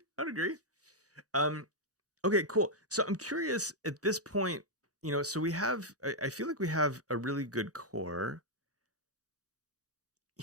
Okay, cool. So I'm curious at this point. So we have. I feel like we have a really good core.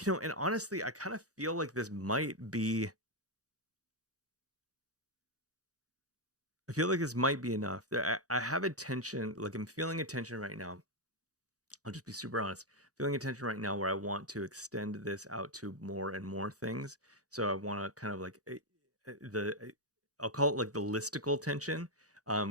And honestly, I kind of feel like this might be. I feel like this might be enough. I have a tension. Like I'm feeling a tension right now. I'll just be super honest. Feeling a tension right now where I want to extend this out to more and more things. So I want to kind of like I'll call it like the listicle tension,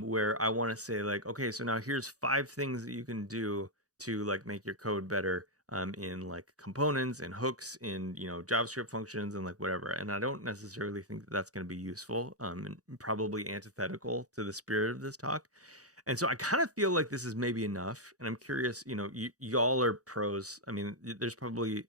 where I want to say like, okay, so now here's 5 things that you can do to like make your code better, in like components and hooks in JavaScript functions and like whatever. And I don't necessarily think that that's going to be useful, and probably antithetical to the spirit of this talk. And so I kind of feel like this is maybe enough. And I'm curious, y'all are pros. I mean, there's probably,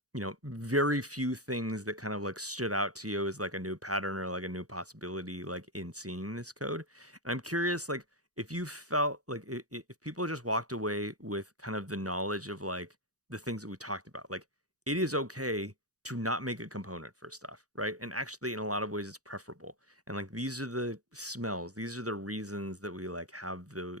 very few things that kind of like stood out to you as like a new pattern or like a new possibility, like in seeing this code. And I'm curious, like, if you felt like if people just walked away with kind of the knowledge of like the things that we talked about, like it is okay to not make a component for stuff, right? And actually in a lot of ways it's preferable. And like these are the smells, these are the reasons that we like have the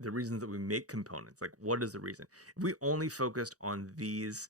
reasons that we make components. Like what is the reason? If we only focused on these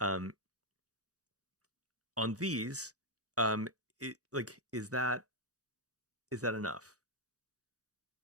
um like is that enough?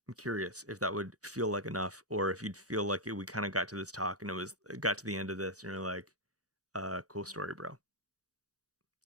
I'm curious if that would feel like enough, or if you'd feel like we kind of got to this talk and it got to the end of this and you're like, cool story, bro.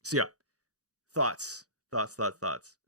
So yeah, thoughts. And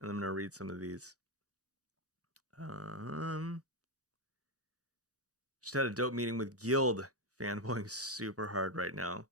I'm gonna read some of these. Just had a dope meeting with Guild, fanboying super hard right now.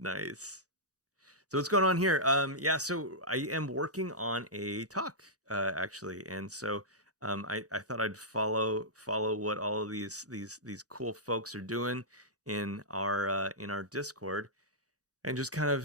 Nice. So what's going on here? Yeah, so I am working on a talk, actually, and so I thought I'd follow what all of these cool folks are doing in our Discord, and just kind of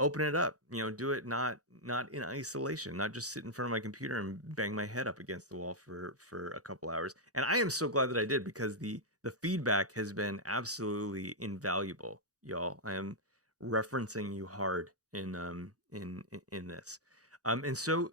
open it up, do it not in isolation, not just sit in front of my computer and bang my head up against the wall for a couple hours. And I am so glad that I did, because the feedback has been absolutely invaluable, y'all. I am referencing you hard in this, and so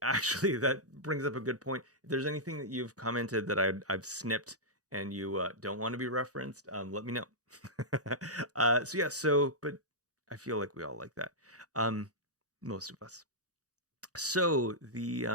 actually that brings up a good point. If there's anything that you've commented that I've snipped and you don't want to be referenced, let me know. So yeah, but I feel like we all like that. Most of us. So the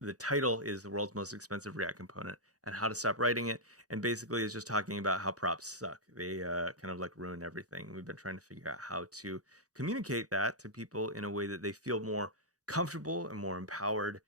the title is The World's Most Expensive React Component and How to Stop Writing It. And basically is just talking about how props suck. They kind of like ruin everything. We've been trying to figure out how to communicate that to people in a way that they feel more comfortable and more empowered,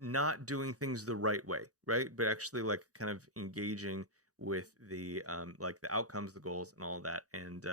not doing things the right way, right? But actually like kind of engaging with the like the outcomes, the goals, and all that, and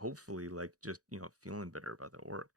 hopefully like just feeling better about their work.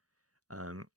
Um,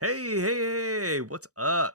hey, what's up?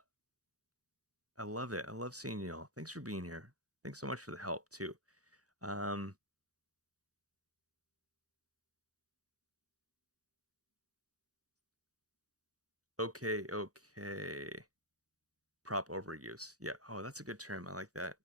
I love it. I love seeing you all. Thanks for being here. Thanks so much for the help too. Um, okay. Prop overuse. Yeah. Oh, that's a good term. I like that.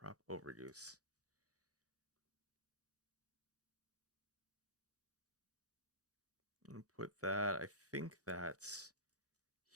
Prop overuse. I'll put that. I think that's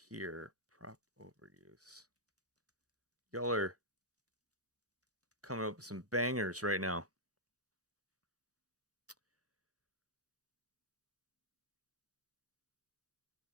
here. Prop overuse. Y'all are coming up with some bangers right now.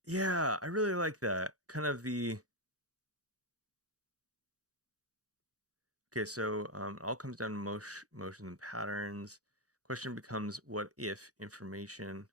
Yeah, I really like that. Kind of the okay. So it all comes down to motion and patterns. Question becomes, what information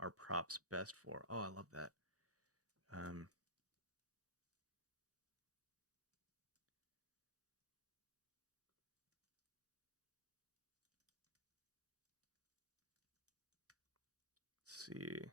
are props best for? Oh, I love that. Um, let's see.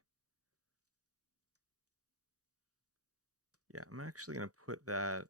Yeah, I'm actually gonna put that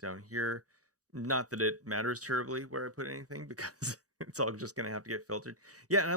down here. Not that it matters terribly where I put anything because it's all just gonna have to get filtered. Yeah, and I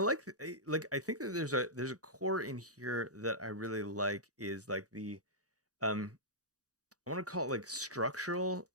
I think that there's a core in here that I really like is like the um I want to call it like structural.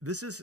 This is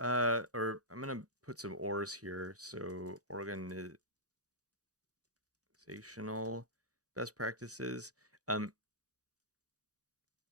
or I'm gonna put some ors here. So organizational best practices. Um,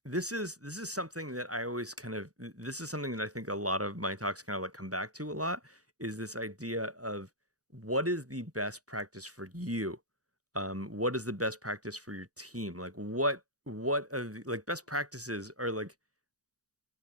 this is something that I always kind of this is something that I think a lot of my talks kind of like come back to a lot is this idea of what is the best practice for you, what is the best practice for your team, like what of like best practices are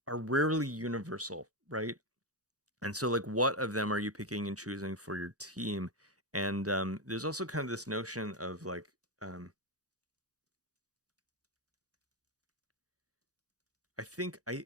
rarely universal, right? And so like what of them are you picking and choosing for your team? And there's also kind of this notion of like I think I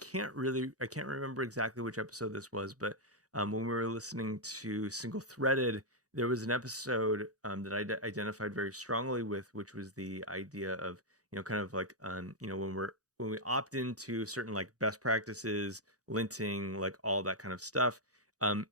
can't remember exactly which episode this was, but when we were listening to Single Threaded, there was an episode that I identified very strongly with, which was the idea of kind of like when we opt into certain like best practices, linting, like all that kind of stuff. Um,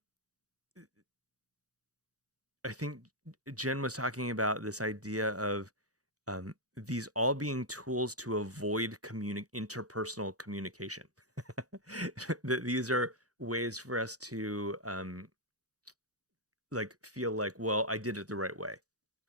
I think Jen was talking about this idea of these all being tools to avoid interpersonal communication. That these are ways for us to like feel like, well, I did it the right way.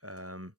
Um,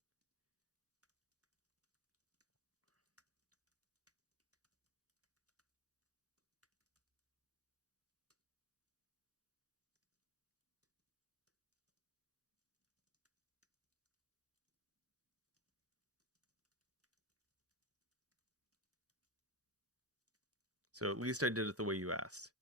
so at least I did it the way you asked.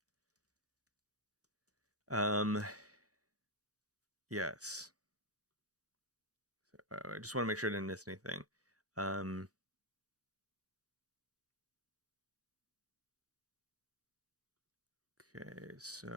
Um, yes. I just want to make sure I didn't miss anything. Um, okay, so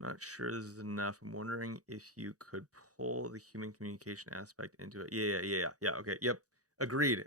not sure this is enough. I'm wondering if you could pull the human communication aspect into it. Yeah. Okay. Yep. Agreed.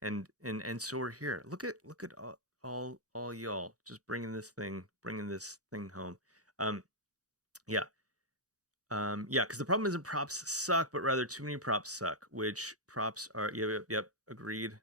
And so we're here. Look at all y'all just bringing this thing home. Um, yeah. Yeah, because the problem isn't props suck, but rather too many props suck. Which props are? Yep. Agreed.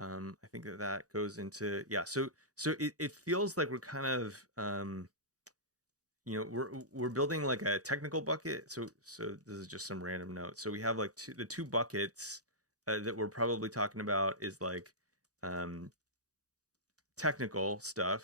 I think that goes into yeah. So it feels like we're kind of we're building like a technical bucket. So this is just some random note. So we have like the two buckets that we're probably talking about is like um, technical stuff,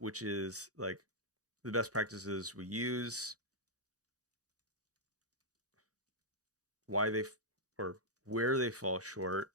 which is like the best practices we use, why they or where they fall short,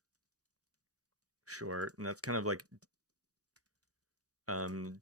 and that's kind of like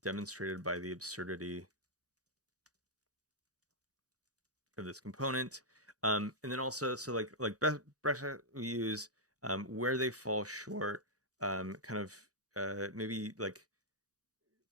demonstrated by the absurdity of this component. And then also, so like best we use where they fall short, kind of maybe like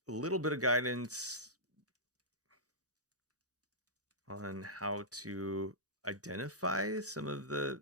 a little bit of guidance on how to identify some of the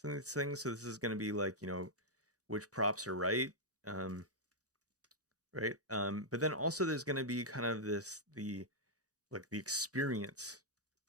some of these things. So this is going to be like, which props are right, right? But then also there's going to be kind of the experience,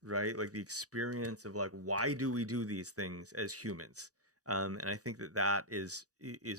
right? Like the experience of like, why do we do these things as humans? And I think that is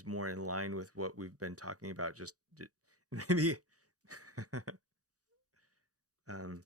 more in line with what we've been talking about. Just maybe I'm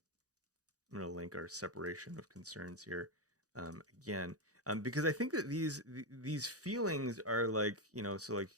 going to link our separation of concerns here again, because I think that these feelings are like, so like,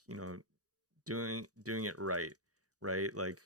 doing it right, like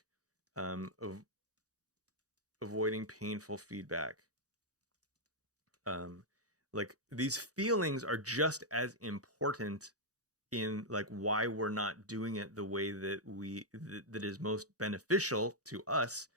avoiding painful feedback. Like these feelings are just as important in like why we're not doing it the way that that is most beneficial to us.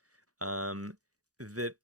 That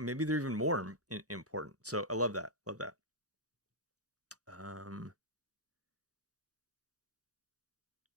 maybe they're even more important. So I love that.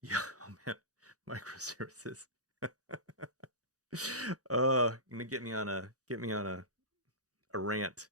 Yeah, oh man, microservices. You're gonna get me on a rant.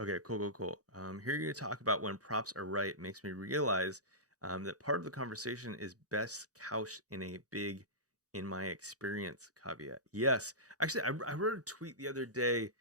Okay, cool. Here you're gonna talk about when props are right. It makes me realize that part of the conversation is best couched in a big, in my experience caveat. Yes, actually, I wrote a tweet the other day.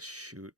Shoot.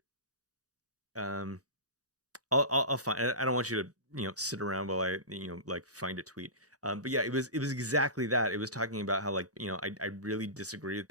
I'll find. I don't want you to sit around while I like find a tweet. But yeah, it was exactly that. It was talking about how like I really disagree with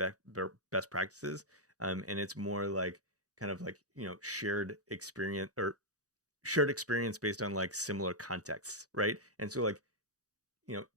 best practices. And it's more like kind of like shared experience based on like similar contexts, right? And so like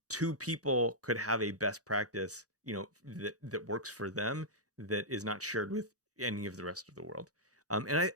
two people could have a best practice that works for them that is not shared with any of the rest of the world. And I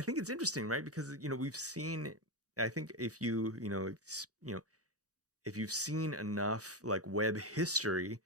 think it's interesting, right? Because we've seen. I think if if you've seen enough like web history,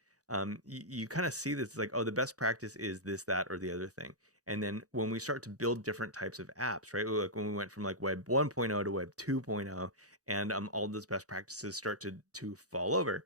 you kind of see this like, oh, the best practice is this, that, or the other thing. And then when we start to build different types of apps, right? Like when we went from like web 1.0 to web 2.0, and all those best practices start to fall over.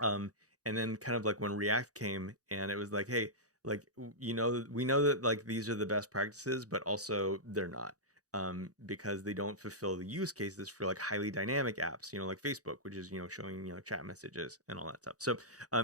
And then kind of like when React came and it was like, hey, like we know that like these are the best practices, but also they're not, because they don't fulfill the use cases for like highly dynamic apps, like Facebook, which is showing chat messages and all that stuff. So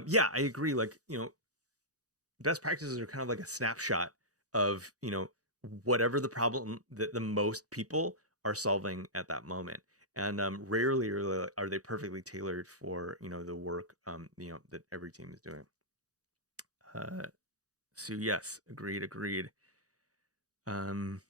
yeah, I agree. Like best practices are kind of like a snapshot of whatever the problem that the most people are solving at that moment. And rarely are they perfectly tailored for the work that every team is doing. So yes, agreed. So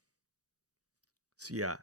yeah,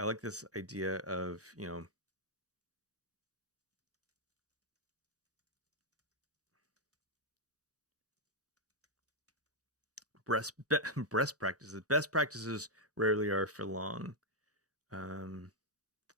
I like this idea of best practices. Best practices rarely are for long.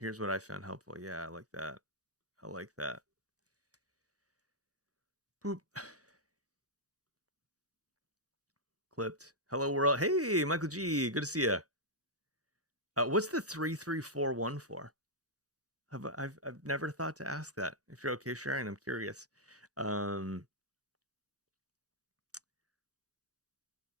Here's what I found helpful. Yeah, I like that. Boop. Clipped. Hello world. Hey, Michael G. Good to see you. What's the 3341 for? I've never thought to ask that. If you're okay sharing, I'm curious.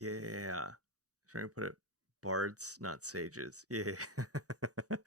Yeah. Trying to put it bards, not sages. Yeah.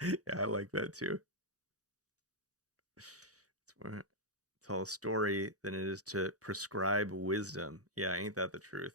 Yeah, I like that too. It's more tell a story than it is to prescribe wisdom. Yeah, ain't that the truth?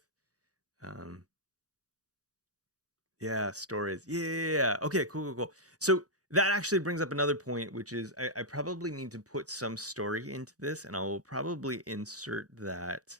Yeah, stories. Yeah. Okay, cool. So that actually brings up another point, which is I probably need to put some story into this, and I'll probably insert that.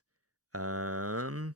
Um,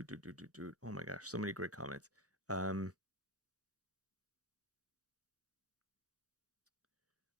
oh my gosh, so many great comments. Um,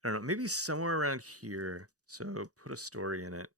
I don't know, maybe somewhere around here. So put a story in it.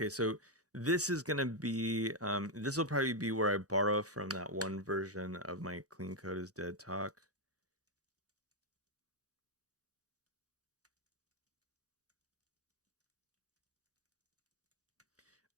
Okay, so this is gonna be this will probably be where I borrow from that one version of my clean code is dead talk.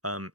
Um,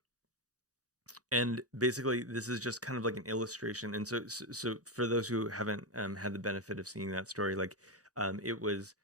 and basically this is just kind of like an illustration. And so for those who haven't had the benefit of seeing that story, like it was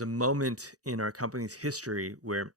a moment in our company's history where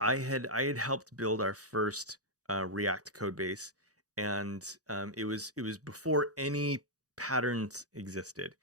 I had helped build our first React code base, and it was before any patterns existed.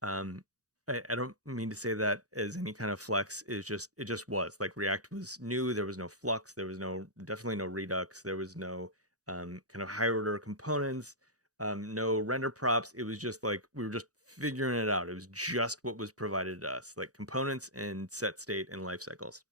Um, I don't mean to say that as any kind of flex. It just was like React was new. There was no Flux. There was definitely no Redux. There was no kind of higher order components. No render props. It was just like we were just figuring it out. It was just what was provided to us, like components and set state and life cycles.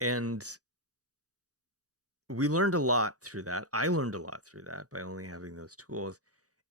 And we learned a lot through that. I learned a lot through that by only having those tools.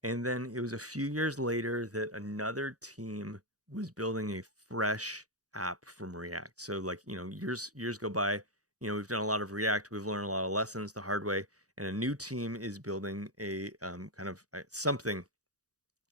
And then it was a few years later that another team was building a fresh app from React. So like, years go by, we've done a lot of React, we've learned a lot of lessons the hard way, and a new team is building a kind of something,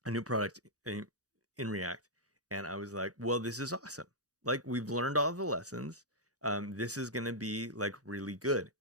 a new product in React. And I was like, well, this is awesome. Like we've learned all the lessons. This is going to be like really good.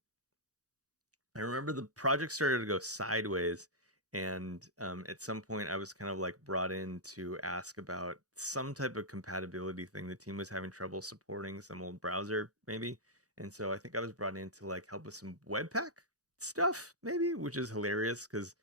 I remember the project started to go sideways, and at some point I was kind of like brought in to ask about some type of compatibility thing. The team was having trouble supporting some old browser, maybe, and so I think I was brought in to like help with some Webpack stuff, maybe, which is hilarious because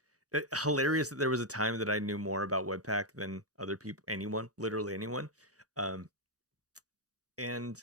hilarious that there was a time that I knew more about Webpack than other people, anyone, literally anyone, um, and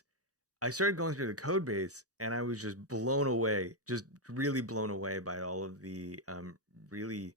I started going through the code base and I was just blown away, just really blown away by all of the really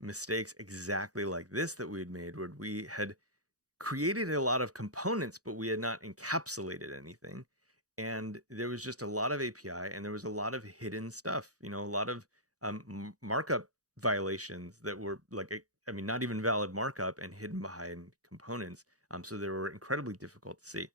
mistakes exactly like this that we had made, where we had created a lot of components, but we had not encapsulated anything. And there was just a lot of API and there was a lot of hidden stuff, a lot of markup violations that were like, I mean, not even valid markup and hidden behind components. So they were incredibly difficult to see.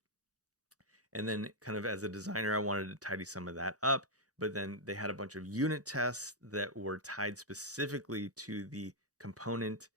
And then, kind of as a designer, I wanted to tidy some of that up. But then they had a bunch of unit tests that were tied specifically to the component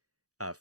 uh,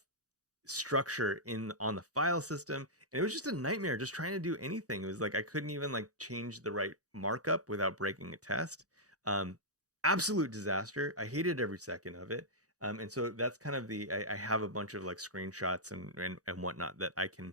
structure in on the file system, and it was just a nightmare just trying to do anything. It was like I couldn't even like change the right markup without breaking a test. um Absolute disaster. I hated every second of it. And so that's kind of I have a bunch of like screenshots and whatnot that I can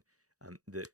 that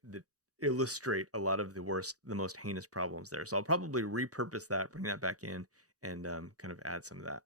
illustrate a lot of the most heinous problems there. So I'll probably repurpose that, bring that back in, and kind of add some of that.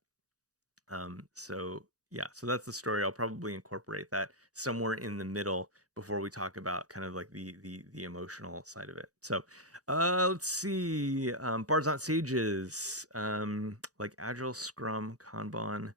So yeah, so that's the story. I'll probably incorporate that somewhere in the middle before we talk about kind of like the emotional side of it. So let's see. Bars Not Sages, like Agile, Scrum, Kanban,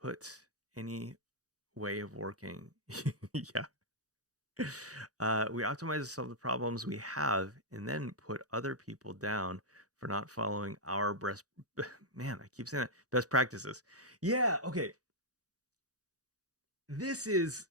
put any way of working. Yeah. We optimize to solve the problems we have and then put other people down for not following our best. Man, I keep saying that, best practices. Yeah. Okay. This is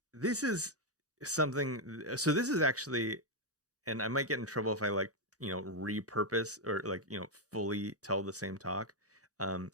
something. So this is actually, and I might get in trouble if I like repurpose or like fully tell the same talk. Um,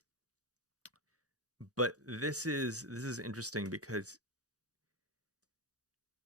but this is interesting because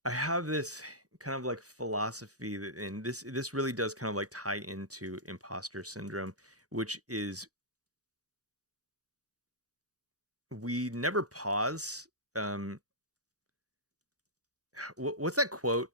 I have this kind of like philosophy that, and this really does kind of like tie into imposter syndrome, which is we never pause. What's that quote?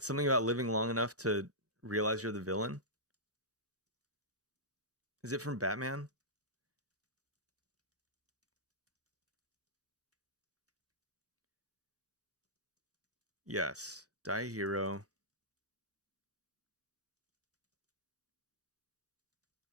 Something about living long enough to realize you're the villain. Is it from Batman? Yes. Die a hero.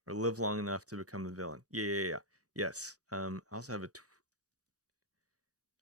or live long enough to become the villain. Yeah. Yes. I also have a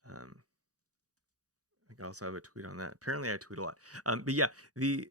um, I think I also have a tweet on that. Apparently, I tweet a lot. But yeah, the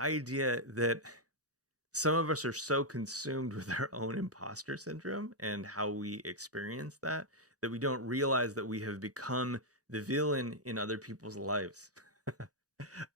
idea that some of us are so consumed with our own imposter syndrome and how we experience that that we don't realize that we have become the villain in other people's lives.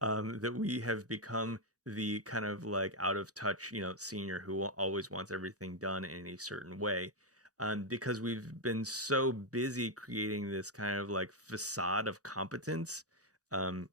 That we have become the kind of like out of touch, senior who always wants everything done in a certain way. Because we've been so busy creating this kind of like facade of competence, um,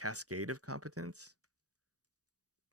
cascade of competence.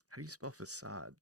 How do you spell facade?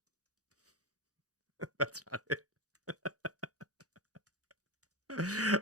That's not it.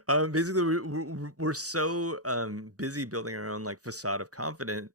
Basically, we're so busy building our own like facade of competence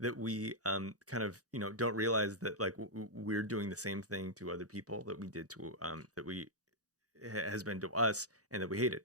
that we kind of don't realize that like we're doing the same thing to other people that we did to that we has been to us and that we hated.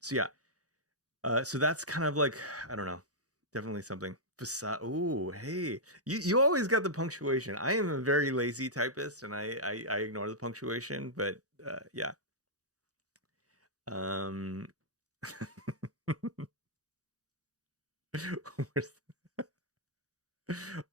So yeah, so that's kind of like, I don't know, definitely something facade. Oh, hey, you always got the punctuation. I am a very lazy typist, and I ignore the punctuation, but yeah. Um,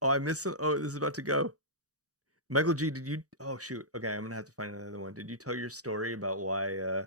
oh, I missed some. Oh, this is about to go. Michael G, did you? Oh, shoot. Okay, I'm gonna have to find another one. Did you tell your story about why?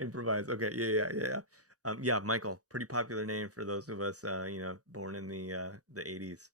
Improvise. Okay, yeah. Yeah, Michael, pretty popular name for those of us, born in the '80s.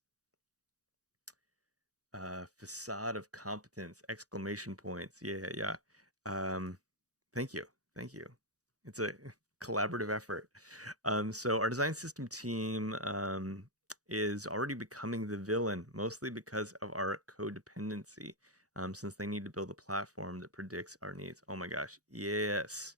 Facade of competence! Exclamation points. Yeah. Um, thank you, thank you. It's a collaborative effort. So our design system team is already becoming the villain, mostly because of our codependency. Since they need to build a platform that predicts our needs. Oh my gosh, yes.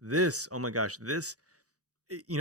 This, oh my gosh, this.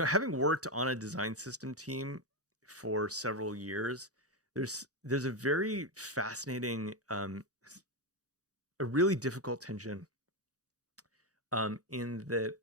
Having worked on a design system team for several years, there's a very fascinating, a really difficult tension, in that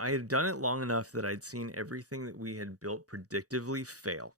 I had done it long enough that I'd seen everything that we had built predictively fail,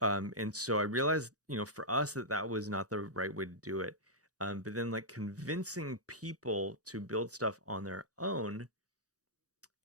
and so I realized for us that was not the right way to do it. But then like convincing people to build stuff on their own,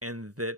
and that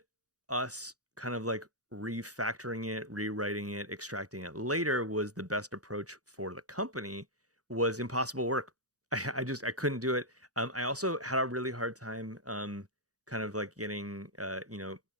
us kind of like refactoring it, rewriting it, extracting it later was the best approach for the company was impossible work. I couldn't do it. I also had a really hard time kind of like getting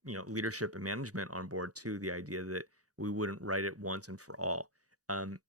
leadership and management on board too. The idea that we wouldn't write it once and for all. Um,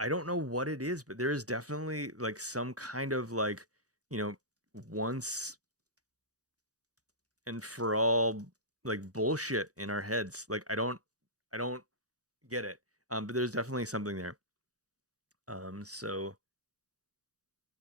I don't know what it is, but there is definitely like some kind of like once and for all like bullshit in our heads. Like I don't get it. But there's definitely something there. So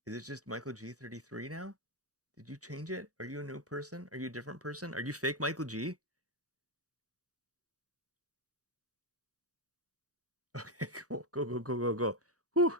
is it just Michael G33 now? Did you change it? Are you a new person? Are you a different person? Are you fake Michael G? Okay, cool. Go. Whew.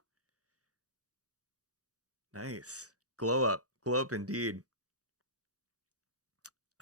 Nice. Glow up. Glow up indeed.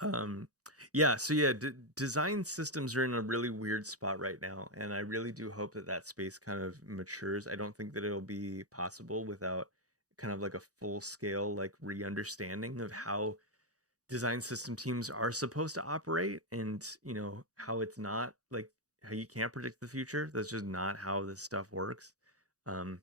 Um, yeah, so yeah, design systems are in a really weird spot right now, and I really do hope that space kind of matures. I don't think that it'll be possible without kind of like a full scale like re-understanding of how design system teams are supposed to operate, and how it's not like how you can't predict the future. That's just not how this stuff works. Um,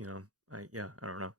I don't know.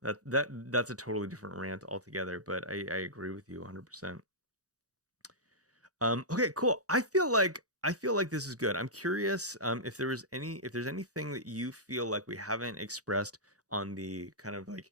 That's a totally different rant altogether, but I agree with you 100%. Okay, cool. I feel like this is good. I'm curious if there's anything that you feel like we haven't expressed on the kind of like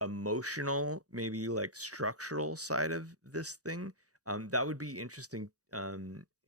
emotional, maybe like structural side of this thing. That would be interesting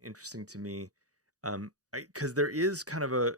to me. Because there is kind of a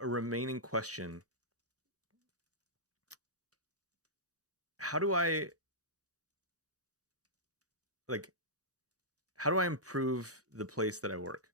remaining question. How do I like how do I improve the place that I work?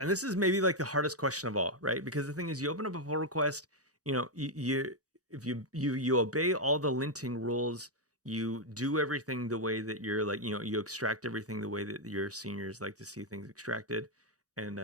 And this is maybe like the hardest question of all, right? Because the thing is, you open up a pull request, you if you obey all the linting rules, you do everything the way that you're like, you extract everything the way that your seniors like to see things extracted, and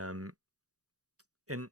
and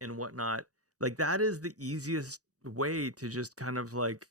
and whatnot. Like that is the easiest way to just kind of like,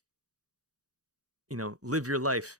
live your life.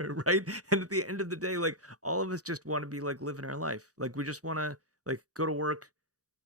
Right. And at the end of the day, like all of us just want to be like living our life. Like we just want to like go to work,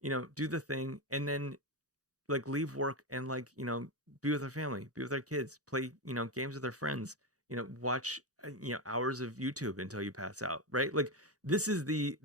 do the thing, and then like leave work and like, be with our family, be with our kids, play, games with our friends, watch, hours of YouTube until you pass out. Right. Like this is the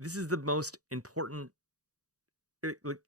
most important. Like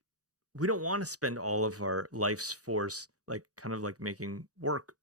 we don't want to spend all of our life's force like kind of like making work.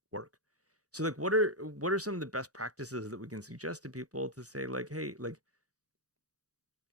So like what are some of the best practices that we can suggest to people to say like, hey, like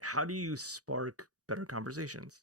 how do you spark better conversations?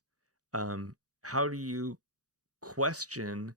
How do you question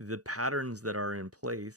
the patterns that are in place?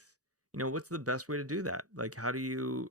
What's the best way to do that? Like how do you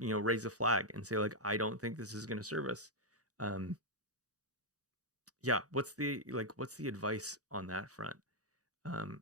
raise a flag and say like, I don't think this is going to serve us. um yeah, what's the advice on that front? um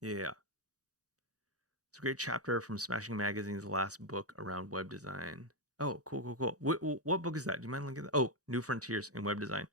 yeah, it's a great chapter from Smashing Magazine's last book around web design. Oh, cool, cool, cool. What book is that? Do you mind linking that? Oh, New Frontiers in Web Design.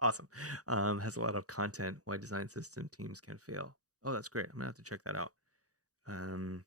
Awesome. Has a lot of content. Why design system teams can fail. Oh, that's great. I'm gonna have to check that out. Um,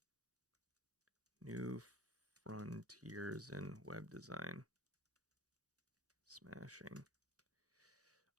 New Frontiers in Web Design. Smashing.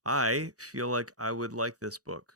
I feel like I would like this book.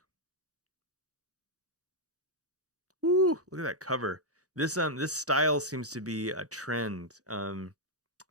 Ooh, look at that cover. This style seems to be a trend. I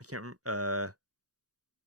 can't.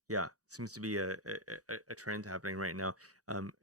Yeah, seems to be a trend happening right now. Um,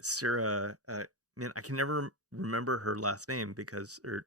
Sarah. Man, I can never remember her last name because her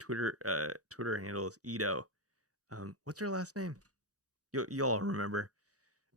Twitter handle is Edo. What's her last name? You all remember?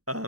I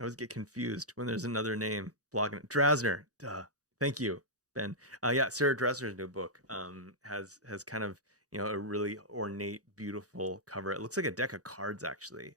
always get confused when there's another name blocking it. Drasner. Duh. Thank you, Ben. Yeah, Sarah Dressner's new book has kind of a really ornate, beautiful cover. It looks like a deck of cards actually.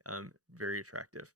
Very attractive.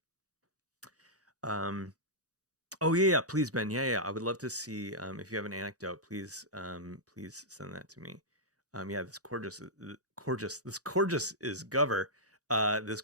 Um, oh yeah, yeah. Please, Ben. Yeah, yeah. I would love to see if you have an anecdote. Please send that to me. Yeah, this gorgeous is Gover. This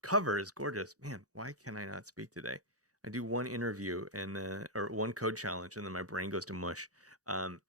cover is gorgeous. Man, why can I not speak today? I do one interview and or one code challenge, and then my brain goes to mush. Um,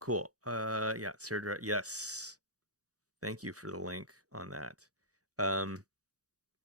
cool. Yeah, Sarah. Yes. Thank you for the link on that.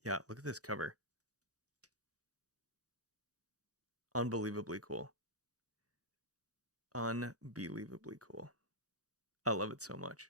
Yeah, look at this cover. Unbelievably cool. Unbelievably cool. I love it so much.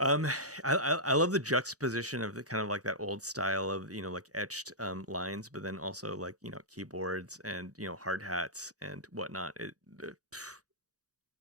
Um, I love the juxtaposition of the kind of like that old style of like etched lines, but then also like keyboards and hard hats and whatnot.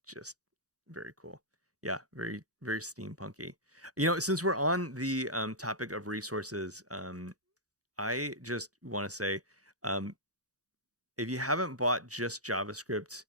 Just very cool. Yeah, very very steampunky. Since we're on the topic of resources, I just want to say, um, if you haven't bought just JavaScript,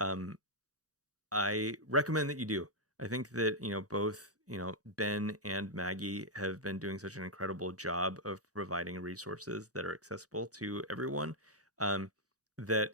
um, I recommend that you do. I think that both Ben and Maggie have been doing such an incredible job of providing resources that are accessible to everyone. That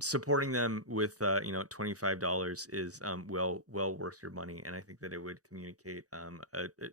supporting them with $25 is well worth your money, and I think that it would communicate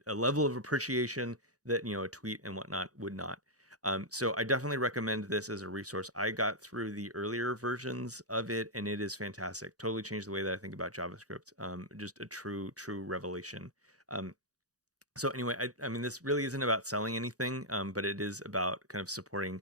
a level of appreciation that a tweet and whatnot would not. So I definitely recommend this as a resource. I got through the earlier versions of it, and it is fantastic. Totally changed the way that I think about JavaScript. Just a true revelation. So anyway, I mean, this really isn't about selling anything, but it is about kind of supporting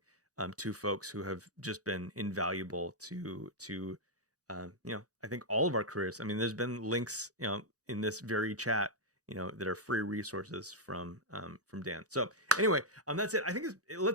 two folks who have just been invaluable to I think all of our careers. I mean, there's been links in this very chat that are free resources from Dan. So anyway, that's it. I think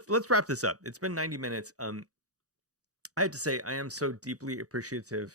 let's wrap this up. It's been 90 minutes. I have to say I am so deeply appreciative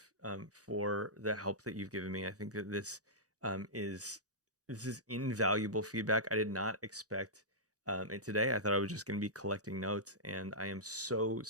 for the help that you've given me. I think that this is invaluable feedback. I did not expect it today. I thought I was just going to be collecting notes, and I am so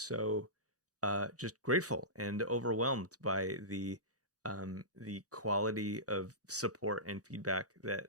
just grateful and overwhelmed by the quality of support and feedback that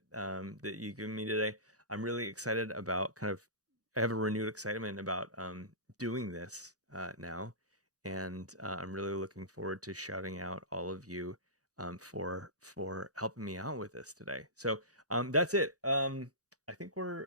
you've given me today. I'm really excited about I have a renewed excitement about doing this now, and I'm really looking forward to shouting out all of you for helping me out with this today. So that's it. I think we're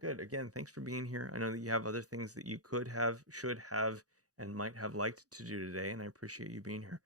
good. Again, thanks for being here. I know that you have other things that you could have, should have, and might have liked to do today, and I appreciate you being here.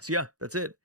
So yeah, that's it.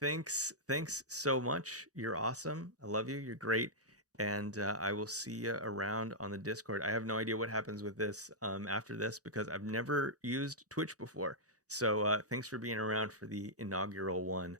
Thanks so much. You're awesome. I love you. You're great. And I will see you around on the Discord. I have no idea what happens with this after this because I've never used Twitch before. So thanks for being around for the inaugural one.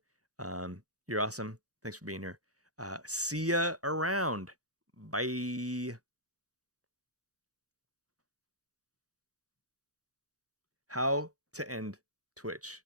You're awesome. Thanks for being here. See ya around. Bye. How to end Twitch.